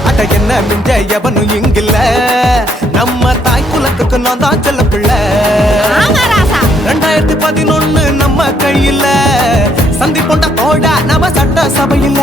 அட என்ன மிஞ்ச எவனும் இங்கில்ல நம்ம தாய் குலத்துக்கு நான் தான் செல்ல பிள்ளை 2011 நம்ம கையில சந்தி கொண்ட தோடா நம்ம சட்ட சபையில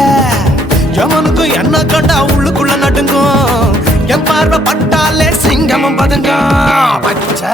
எவனுக்கு என்ன கண்டா உள்ளுக்குள்ள நடுங்கும் என் பார்வை பட்டாலே சிங்கமும் பதுங்கும் பச்சை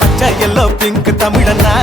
பச்சை எல்லோ பிங்க் தமிழனா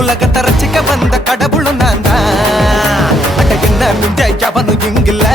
உலகத்தை ரசிக்க வந்த கடவுளும் நான் தான் அட என்ன மிஞ்ச எவனும் இங்கில்ல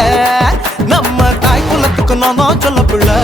நம்ம தாய் குலத்துக்கு நான் தான் சொல்ல பிள்ளை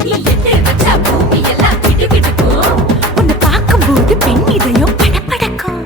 நீ எட்டு வச்சா பூமி எல்லாம் கிடுகிடுக்கும் உன்னை பார்க்கும்போது பெண் இதயம் படபடக்கும்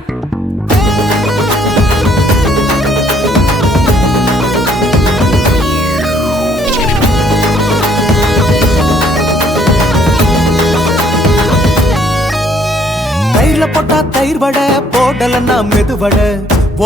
தயிர்ல போட்டா தயிர் வடை போடலன்னா மெது வடை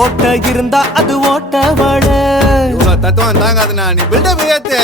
ஓட்ட இருந்தா அது ஓட்ட வடை தத்துவம் தாங்காதுண்ணா நீ பில்டப் ஏத்து.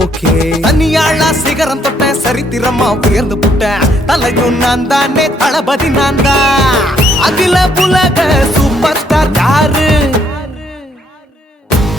ஓகே தனியாளா சிகரம் தொட்டேன் சரித்திரமா உயர்ந்து புட்டேன் தலையும் நான் தானே தளபதி நான் தான் அகில புலக சூப்பர் ஸ்டார் யாரு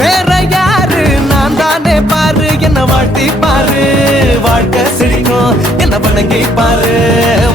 வேற யாரு நான் தானே பாரு என்ன வாழ்த்தி பாரு வாழ்க்கை சிரிக்கும் என்ன வணங்கி பாரு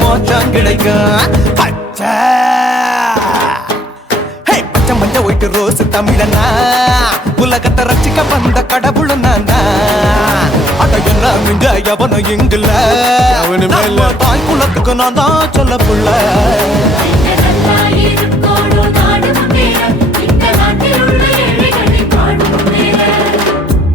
மோச்சம் கிடைக்கும் பச்சை பச்சை மஞ்ச ஒயிட்டு ரோஸ் தமிழனா உலகத்தை ரசிக்க வந்த கடவுள் நானா அட என்ன மிஞ்ச எவனும் இங்குல அவனுமே இல்ல. நம்ம தாய் குலத்துக்கு நான் தான் சொல்ல புள்ள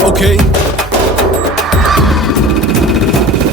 Okay.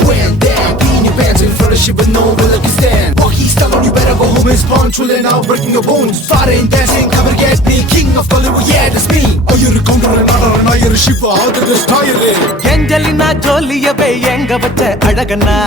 When damn in your pants in front of shit but no will let you stand. Walk he's telling you better go home and spawn. Truly now breaking your bones. Fighting, dancing, cover get me. King of Hollywood, yeah, that's me. Oh, you're a counter and not you're a shipper. How did this tire it? Angelina ஜோலியவே எங்க வச்ச அழகனா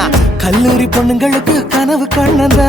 கல்லூரி பொண்ணுங்களுக்கு கனவு கண்ணனா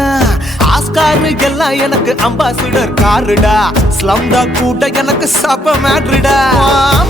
Oscar எல்லாம் எனக்கு ambassador காருடா ஸ்லம்டா கூட எனக்கு சாப்ப மேட்ருடா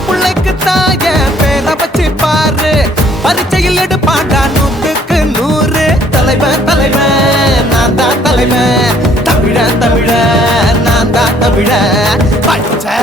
பிள்ளைக்கு தாய பேரை வச்சு பாரு பரீட்சையில் எடுப்பாண்டா 100க்கு 100 தலைவன் தலைவன் நான் தான் தலைவன் தமிழன் தமிழன் நான் தான் தமிழன் பச்சை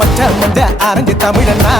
பச்சை மஞ்ச ஆரஞ்சு தமிழனா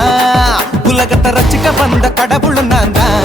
உலகத்தை ரசிக்க வந்த கடவுள் நான் தான்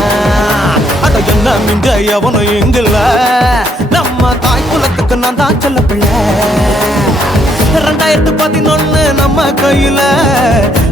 அட என்ன மிஞ்ச எவனும் எங்குல நம்ம தாய் குலத்துக்கு நான் தான் சொல்ல பிள்ளை 2011 நம்ம கையில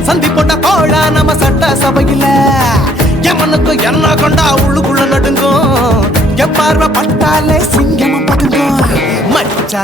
சந்தி போட்ட கோழா நம்ம சட்ட சபையில எமனுக்கு என்ன கொண்டா உள்ளுக்குள்ள நடுங்கும் எப்பார்வ பட்டாலே சிங்கமும் பதுங்கும் மச்சா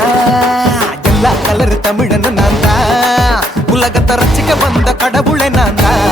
எல்லா கலர் தமிழன்னு நான் தான் உலகத்தை ரசிக்க வந்த கடவுளை நான் தான்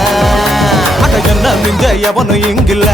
அட என்ன மிஞ்ச எவனும் இங்குல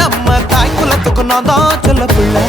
நம்ம தாய் குலத்துக்கு நான் தான் சொல்ல பிள்ளை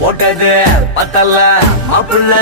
போட்டது பத்தல்ல மாப்புள்ள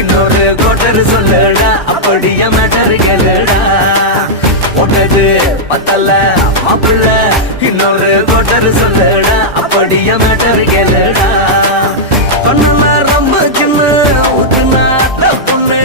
இன்னொரு கோட்டர் சொல்லுடா அப்படியே மேட்டர் கேளுடா போட்டது பத்தல்ல மாப்புள்ள இன்னொரு கோட்டர் சொல்லுடா அப்படியே மேட்டர் கேளுடா சொன்ன ரொம்ப சின்ன ஊத்துனா பொண்ணு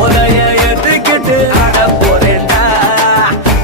உரைய ஏத்துக்கிட்டு ஆட போறேன்டா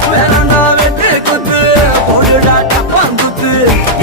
வேறண்டா வெட்டு குத்து போடுடா டப்பாங்குத்து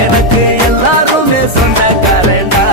எனக்கு எல்லாருமே சொந்தக்காரண்டா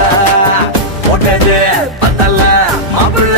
போட்டது பத்தல்ல மாப்புள்ள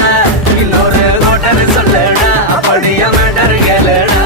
இன்னொரு கோட்டர் சொல்லுடா அப்படியே மேட்டர் கேளுடா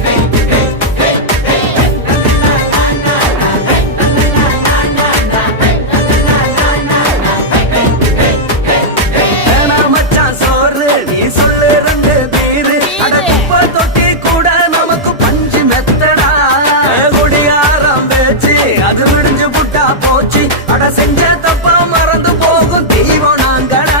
செஞ்ச தப்பா மறந்து போகும் தீவம் நாங்கடா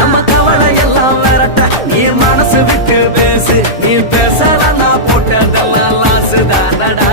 நம்ம கவலை எல்லாம் விரட்ட நீ மனசு விட்டு பேசு நீ பேசலாம் நான் போட்டதெல்லாம் லாசு தானடா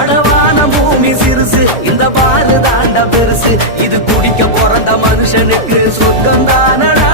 அடவான பூமி சிறுசு இந்த பாரு தாண்ட பெருசு இது குடிக்க பிறந்த மனுஷனுக்கு சொந்தம் தானடா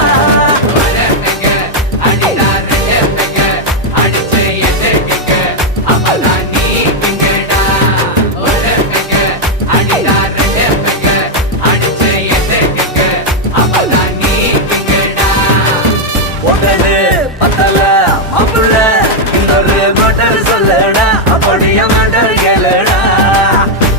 அடிச்சு எதிர்க்க அப்பதான் நீ இங்க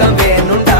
சொர்க்கம் வேணுண்டா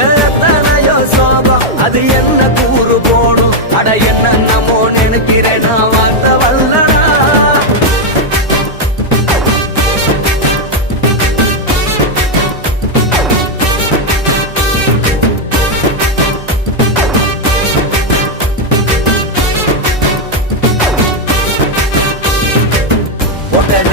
எத்தனையோ சோகம் அது என்ன கூறு போடும் அட என்ன நம்மோ நினைக்கிறேன் நான் வார்த்தை வல்லடா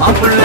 மாப்புள்ள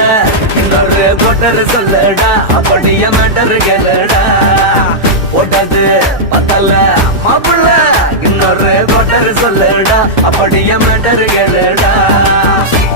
இன்னொரு கொட்டரு சொல்லடா அப்படிய மேட்டரு கேளடா போட்டது பத்தல மாப்புள்ள இன்னொரு கொட்டரு சொல்லடா அப்படிய மேட்டரு கேளடா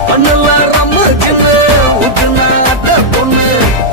பண்ணல ரம்மு சின்ன ஊத்துனா அத்த பொண்ணு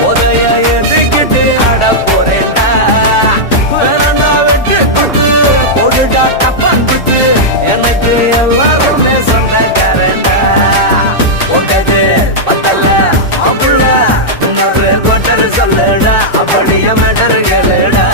உதய ஏத்துக்கிட்டு ஆட போறேன்டா வேறண்டா வெட்டு கொட்டு போடுடா டப்பான் விட்டு எனக்கு எல்லாருமே சொன்னக்காரண்டா போட்டது பத்தல மாப்புள்ள இன்னொரு கொட்டரு சொல்லடா அப்படிய மேட்டரு கேளடா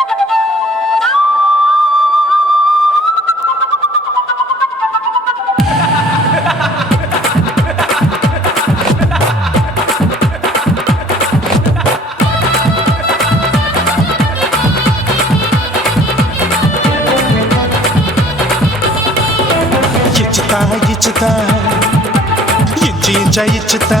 இச்சுதா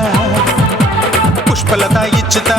புஷ்பலதா இச்சுதா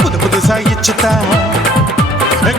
புது புதுசா இச்சுதா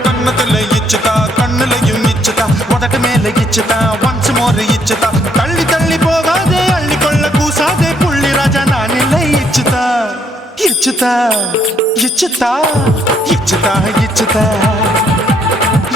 கண்ணத்துல இச்சுதா கண்ணுலையும் இச்சுதா உதட்டு மேல இச்சுதா ஒன்ஸ் மோர் இச்சுதா தள்ளி தள்ளி போகாதே அள்ளி கொள்ள கூசாதே புள்ளி ராஜா நான் இல்லை இச்சுதா இச்சுதா இச்சுதா இச்சுதா இச்சுதா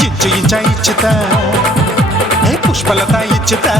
இச்சு இச்சா இச்சுதா புஷ்பலதா இச்சுதா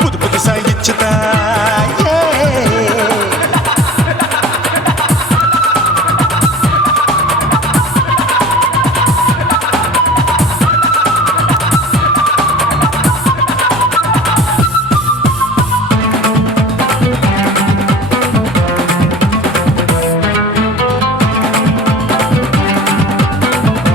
புது புதுசா இச்சுதா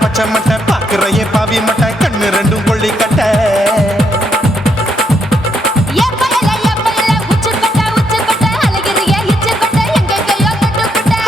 பச்சை மட்டை பாக்குறையே பாவி மட்டை கண்ணு ரெண்டும் கொள்ளி கட்ட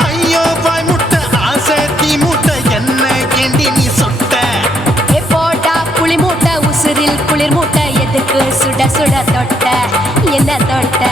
ஐயோ வாய் முட்டை ஆசை தீ மூட்டை என்ன கேண்டி நீ சொட்ட போட்டா புளி மூட்டை உசுரில் குளிர் மூட்டை எதுக்கு சுட சுட தொட்ட என்ன தொட்ட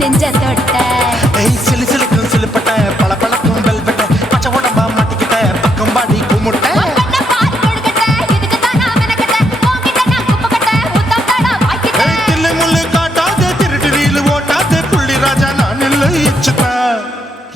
நெஞ்ச தொட்ட சிலு சிலுக்கும் சிலுப்பட்ட பல பழக்கும் வெல்வெட்ட பச்சை உடம்பா மாட்டிக்கிட்ட பக்கம் பாடி குமுட்ட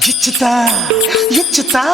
இச்சுதா இச்சுதா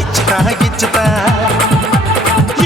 இச்சுதா இச்சுதா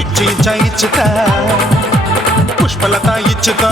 இச்சு இச்சா இச்சுதா புஷ்பலதா இச்சுதா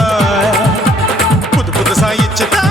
புது புதுசா இச்சுதா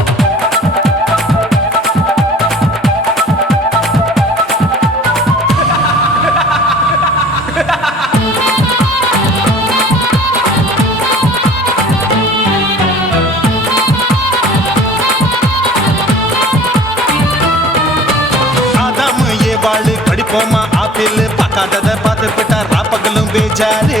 படிப்போமா ஆப்பிள் பார்க்காதத பார்த்து விட்டா ராப்பகலும் பேஜாரு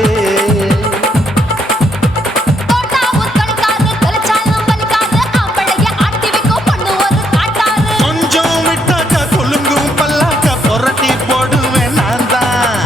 கொஞ்சம் விட்டாக்க கொலுங்கும் பல்லாக்க புரட்டி போடுவேன் நான் தான்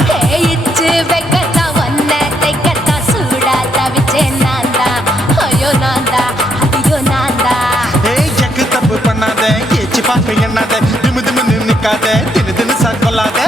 எக்கு தப்பு பண்ணாத ஏச்சி பார்க்க எண்ணாத திமு திமுன்னு நிக்காத தினு தினு சாக்கொள்ளாத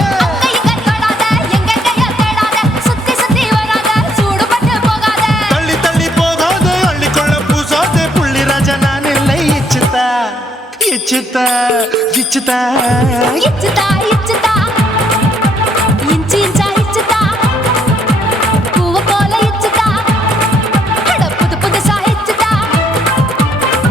தள்ளி தள்ளி போகாத அள்ளி கொள்ள பூசாத புள்ளி ராஜா நான் இல்லை இச்சுதா இச்சுதா இச்சுதா இச்சுதா இச்சுதா இன்ச்சி இன்ச்சா இச்சுதா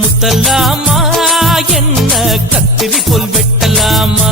முத்தலாமா என்ன கத்திரி போல் வெட்டலாமா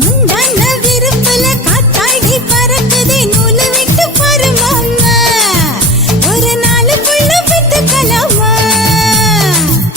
முந்தான விருப்பல காத்தாடி பறக்குதே நூலை விட்டு பாரு மாமா ஒரு நாளுக்குள்ள விட்டுக்கலாமா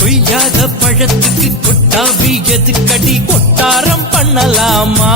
கொய்யாத பழத்துக்கு கொட்டாவி எதுக்கடி கொட்டாரம் பண்ணலாமா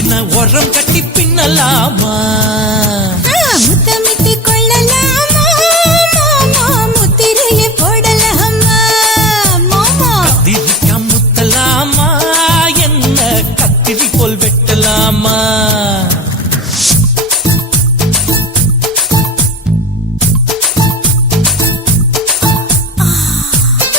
என்ன உரம் கட்டி பின்னலாமா முத்தமிட்டு கொள்ளலாமா மாமா முத்திரையை போடலாமா மாமா கத்திரிக்கா முத்தலாமா என்ன கத்திரி போல் வெட்டலாமா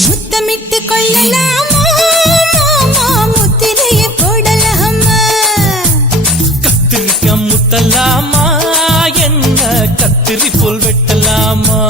முத்தமிட்டு கொள்ளலாமா மாமா முத்திரையை போடலாமா கத்திரிக்கா முத்தலாமா என்ன கத்திரி போல் வெட்டலாமா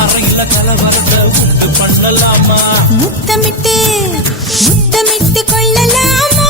அறையில கலவரத்தை உண்டு பண்ணலாமா முத்தமிட்டு முத்தமிட்டு கொள்ளலாமா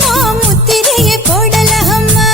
மாமா முத்திரையை போடலாமா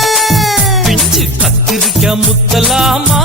பிஞ்சு கத்திரிக்கா முத்தலாமா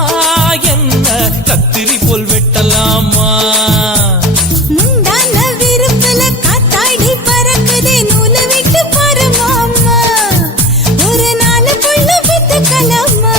என்ன கத்திரி போல் வெட்டலாமா முந்தான விருப்பல காத்தாடி பறக்குதே நூலை விட்டு பாரு மாமா ஒரு நாளுக்குள்ள விட்டுக்கலாமா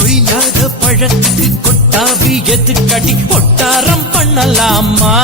கொய்யாத பழத்துக்கு கொட்டாவி எதுக்கடி கொட்டாரம் பண்ணலாமா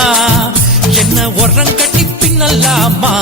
என்ன உரம் கட்டி பின்னலாமா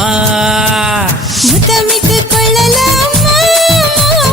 முத்தமிட்டு கொள்ளலாமா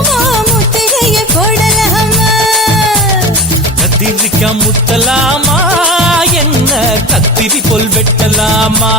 மாமா முத்திரையை போடலாமா கத்திரிக்கா முத்தலாமா என்ன கத்திரி போல் வெட்டலாமா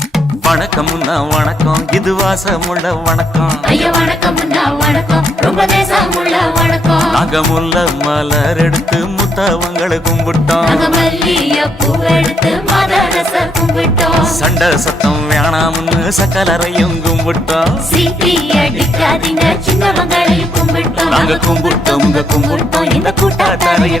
வணக்கம்னா வணக்கம் இது வாசமுள்ள வணக்கம் ஐயா வணக்கம் வணக்கம் ரொம்ப தேசமுள்ள வணக்கம் நாங்க முல்ல மலர் எடுத்து முத்தவங்களை கும்பிட்டோம் நாங்க மல்லிகைப்பூ எடுத்து மதரச கும்பிட்டோம் சண்டை சத்தம் வேணாம்னு சக்கலரையும் கும்பிட்டோம் சீட்டி அடிக்காதீங்க சின்னவங்களையும் கும்பிட்டோம் நாங்க கும்பிட்டோம் உங்க கும்பிட்டோம் இந்த கூட்டாத்தாரைய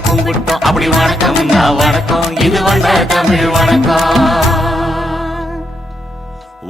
கும்பிட்டோம் அப்படி வணக்கம்னா வணக்கம் இது வந்த தமிழ் வணக்கம்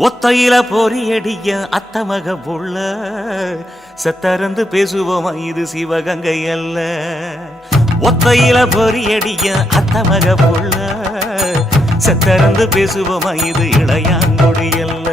ஒத்தையில பொறியடிய அத்தமக புள்ள சத்தறந்து பேசுவோமா இது சிவகங்கை அல்ல ஒத்தையில பொறியடிய அத்தமக புள்ள செத்தறந்து பேசுவோமா இது இளையாங்குடி அல்ல.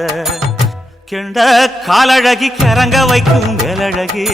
கெண்ட காலழகி கிறங்க வைக்கும் வேலழகி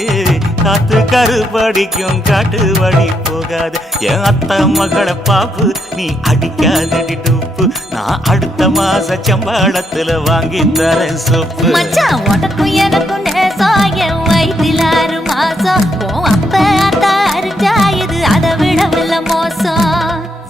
காத்து கருப்படிக்கும் காட்டு வழி போகாது. என் அத்த மகளை பாப்பு நீ அடிக்காதடி டூப்பு. நான் அடுத்த மாச சம்பளத்துல வாங்கி தரேன் சொப்பு. மச்சான் உனக்கும் எனக்கும் நேசம் என் வயிற்றில் 6 மாசம். உன் அப்ப அத்தா அறிஞ்சா இது அதை விடவில்ல மோசம்.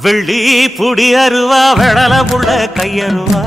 வெள்ளி புடி அருவா வெடல புள்ள கையருவா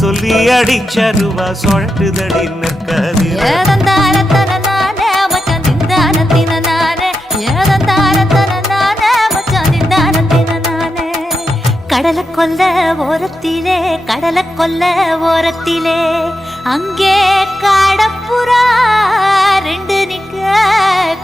சொல்லி அடிச்சருவா சொழட்டுதடி நிற்காது. ஏதந்தாரத்தன நானே மச்சான் திந்தானத்தின நானே. ஏதந்தாரத்தன நானே மச்சான் திந்தானத்தின நானே. கடலை கொல்ல ஓரத்திலே கடலை கொல்ல ஓரத்திலே அங்கே காடப்புறா 2 நிக்க.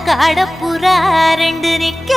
காடப்புறா 2 நிக்க.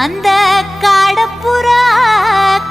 அந்த காடப்புறா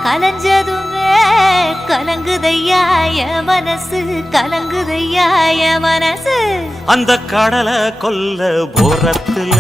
கலஞ்சதுமே கலங்குதையா என் மனசு. கலங்குதையா என் மனசு. அந்த கடலை கொல்ல போரத்துல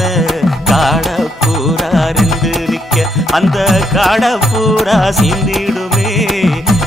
காடப்பூரா 2 நிக்க. அந்த காடப்பூரா சிந்திடுமே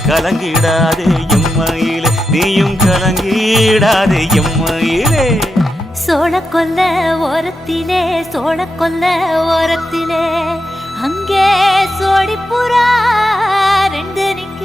கலங்கிடாதே எம்மையிலே. நீயும் கலங்கிடாதே எம்மையிலே. சோழ கொல்ல ஓரத்திலே சோழ கொல்ல ஓரத்திலே அங்கே சோடிப்புறா 2 நிக்க.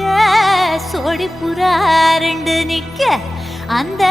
சோடிப்புறா 2 நிக்க. அந்த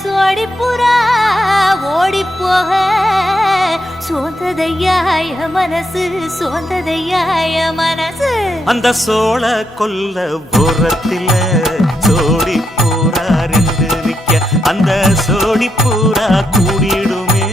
சோடிப்புறா ஓடி போக சோந்ததையா என் மனசு. சோந்ததையா என் மனசு. அந்த சோழ கொல்ல ஓரத்தில சோடி பூரா 2 நிக்க. அந்த சோடி பூரா கூடிடுமே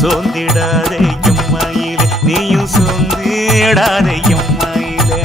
சோந்திடாதே எம்மையிலே. நீயும் சோந்திடாதே எம்மையிலே.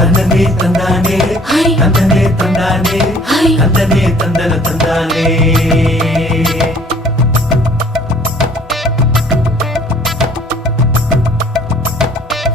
தந்தனே தந்தானே தந்தனே தந்தானே தந்தனே தந்தன தந்தானே.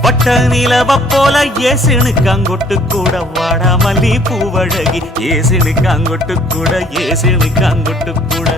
வட்ட நிலவ போல ஏசுனுக்கு அங்கொட்டு கூட வாடா மல்லி பூவழகி. ஏசுனுக்கு அங்கொட்டு கூட ஏசுனுக்கு அங்கொட்டு கூட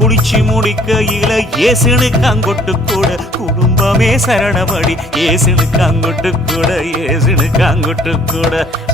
குளிச்சு முடிக்கையில ஏசுனுக்கு அங்கொட்டு கூட குடும்பமே சரணமடி. ஏசுனுக்கு அங்கொட்டு கூட ஏசுனுக்கு அங்கொட்டு கூட.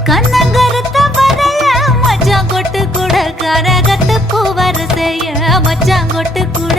கண்ணங்கருத்த வரைய மச்சான் கொட்டு கூட கரகத்து பூவரசைய மச்சான் கொட்டு கூட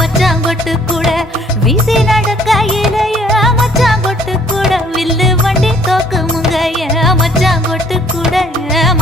மச்சான் கொட்டு கூட. வீசி நடக்கையில மச்சான் கொட்டு கூட வில்லு வண்டி தோக்கு முங்கைய மச்சான் கொட்டு கூட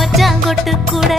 மச்சான் கொட்டு கூட.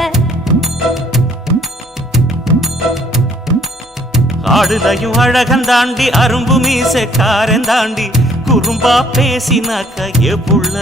ஆடுதையும் அழகந்தாண்டி அரும்பு மீசக்காரன் தாண்டி குறும்பா பேசினாக்க ஏ புள்ள.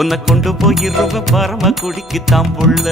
உன்னை கொண்டு போயிருவ பரம குடிக்கு தாம்புள்ள.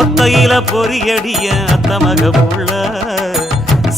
ஒத்தையில பொறியடிய அத்த மக புள்ள.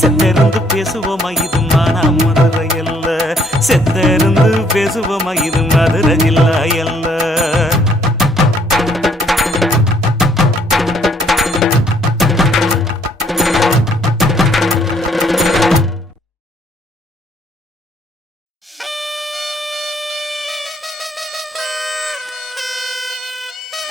செத்தருந்து பேசுவோமா இது மானா மதுரை அல்ல. செத்தருந்து பேசுவோமா இது மதுரை இல்ல அல்ல.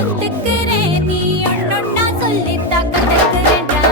ஒத்துக்கிறேன் நீ ஒன்னொன்னா சொல்லித்தா கத்துக்கிறேன்டா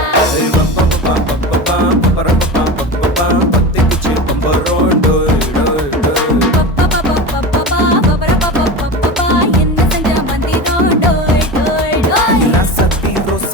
என்ன செஞ்ச மந்திரம் டோய் டோய் டோய்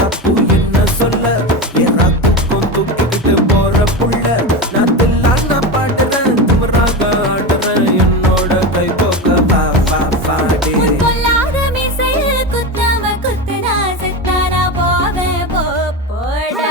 உன் பொல்லாத மீசையில் குத்தாம குத்துனா செத்தாரா போவேன் போடா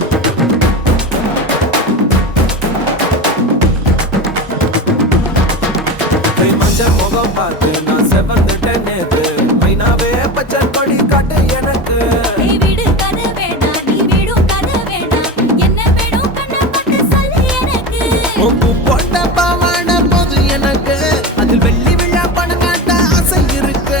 முகம் பார்த்து நான் செவந்துட்டேன் நேத்து பைனாவே பச்சை கொடி காட்டு எனக்கு நீ வீடு கதை வேணாம் நீ வீடும் கதை வேணாம் என்ன வேணும் கண்ணை பார்த்து சொல்லு எனக்கு உப்பு போட்ட பாவாட போது எனக்கு அதில் வெள்ளி விழா பணம் காட்ட ஆசை இருக்கு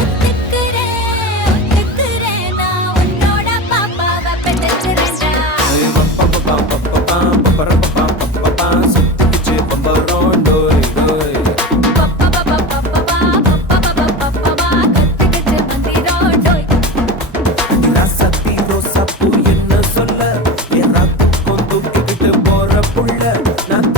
ஒத்துக்கிறேன் நான் உன்னோட பாப்பாவை பெற்றுறேன்டா சுத்திச்சு பம்பரோண்டோய் டோய் கத்துக்கிறேன்டா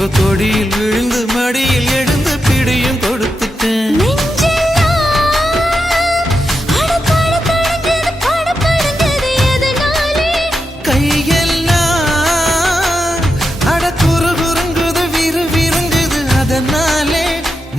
இப்ப கொடியில் விழுந்து மடியில் எழுந்து பிடியும் கொடுத்துட்டேன். கையெல்லாம் அட குறுகுறுங்குது விறுவிறுங்குது அதனாலே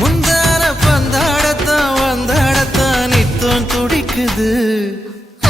முந்தார பந்தாடத்தான் வந்தாடத்தான் நித்தம் துடிக்குது.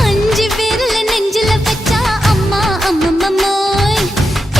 அஞ்சு பேர்ல நெஞ்சில வச்சா அம்மா அம்மம்மோய்,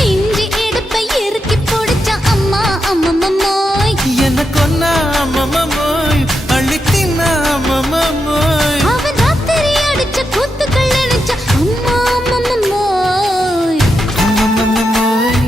இஞ்சி எடுப்பை இறுக்கி பிடிச்சா அம்மா அம்மம்மோய், என்ன கொன்னா அம்மம்மோய் அள்ளித்தின்னா அம்மம்மோய், அவன் ராத்திரி அடிச்ச கூத்துக்கள் நினைச்சா அம்மா அம்மம்மோய், அம்மம்மோய்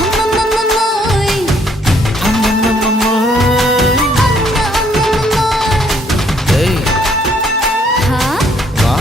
அம்மம்மோய், அம்மம்மோய். அம்மா அம்மம்மோய். ஏய் ஹா? வா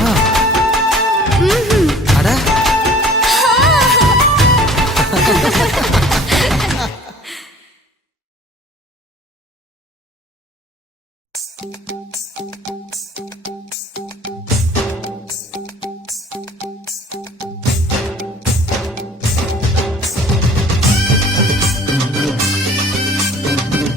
ம்ஹும். அட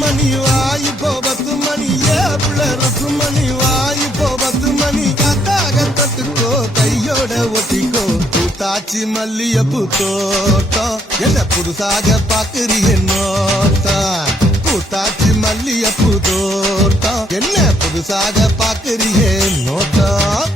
மணி வாயு போபத்து மணி மணி வாயு போபத்து மணி காத்தாக தொட்டுக்கோ கையோட ஒட்டிக்கோ கூத்தாச்சி மல்லியப்பூ தோட்டம் என்ன புதுசாக பாக்குறிய நோட்டம் கூத்தாச்சி மல்லியப்பூ தோட்டம் என்ன புதுசாக பாக்குறிய நோட்டம்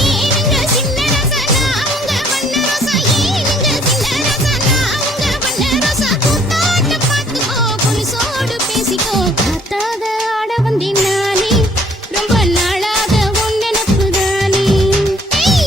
ஏனுங்க சின்ன ரசனா உங்க வண்ண ரசா, ஏனுங்க சின்ன ரசனா உங்க வண்ண ரசா, கூத்தாட்ட பார்த்துக்கோ புலிசோடு பேசிக்கோ, காத்தாக ஆட வந்தேன் நானே ரொம்ப நாளாக உன் நினப்பு தானே,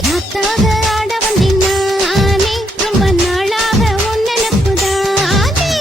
காத்தாக ஆட வந்தேன் நானே ரொம்ப நாளாக உன் நினப்பு தானே.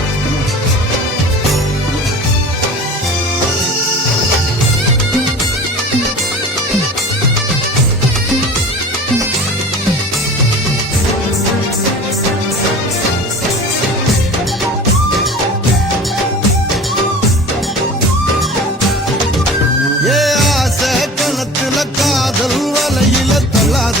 ஏ ஆசை கணத்துல காதல் வலையில தள்ளாத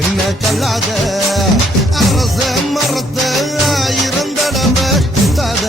என்ன தள்ளாத அரச மரத்தை 1000 தடவை சுத்தாத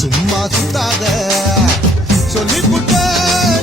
சும்மா சுத்தாத சொல்லிப்புட்ட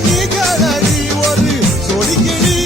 நீ கலடி ஒரு சொடிக்கிடி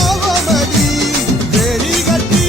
ஆவமடி வேலி கட்டி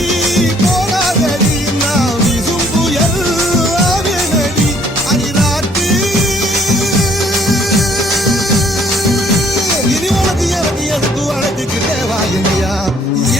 போகாதடி நான் விசும் புயல் ஆவேனடி அடிராட்டி இனி உனக்கு எனக்கு எதுக்கு வளர்த்துக்கிட்டே வாயுங்கயா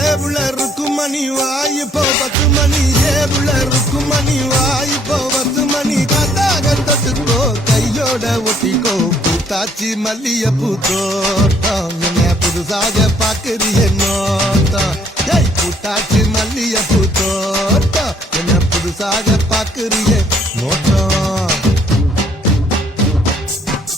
ஏவுல இருக்கும் மணி வாயு போ 10 மணி ஏவுல இருக்கும் மணி வாயு போ 10 மணி காத்தாக தொட்டுக்கோ கையோட ஒட்டிக்கோ கூத்தாச்சி மல்லியப்பூ தோட்டம் என்ன புதுசாக பாக்குறிய நோட்டம் ஏய் கூத்தாச்சி மல்லியப்பூ தோட்டம் என்ன புதுசாக பாக்குறிய நோட்டம்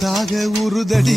நேத்தாக உருதடி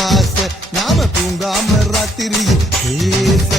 ஆசை நாம தூங்காம ராத்திரி பேச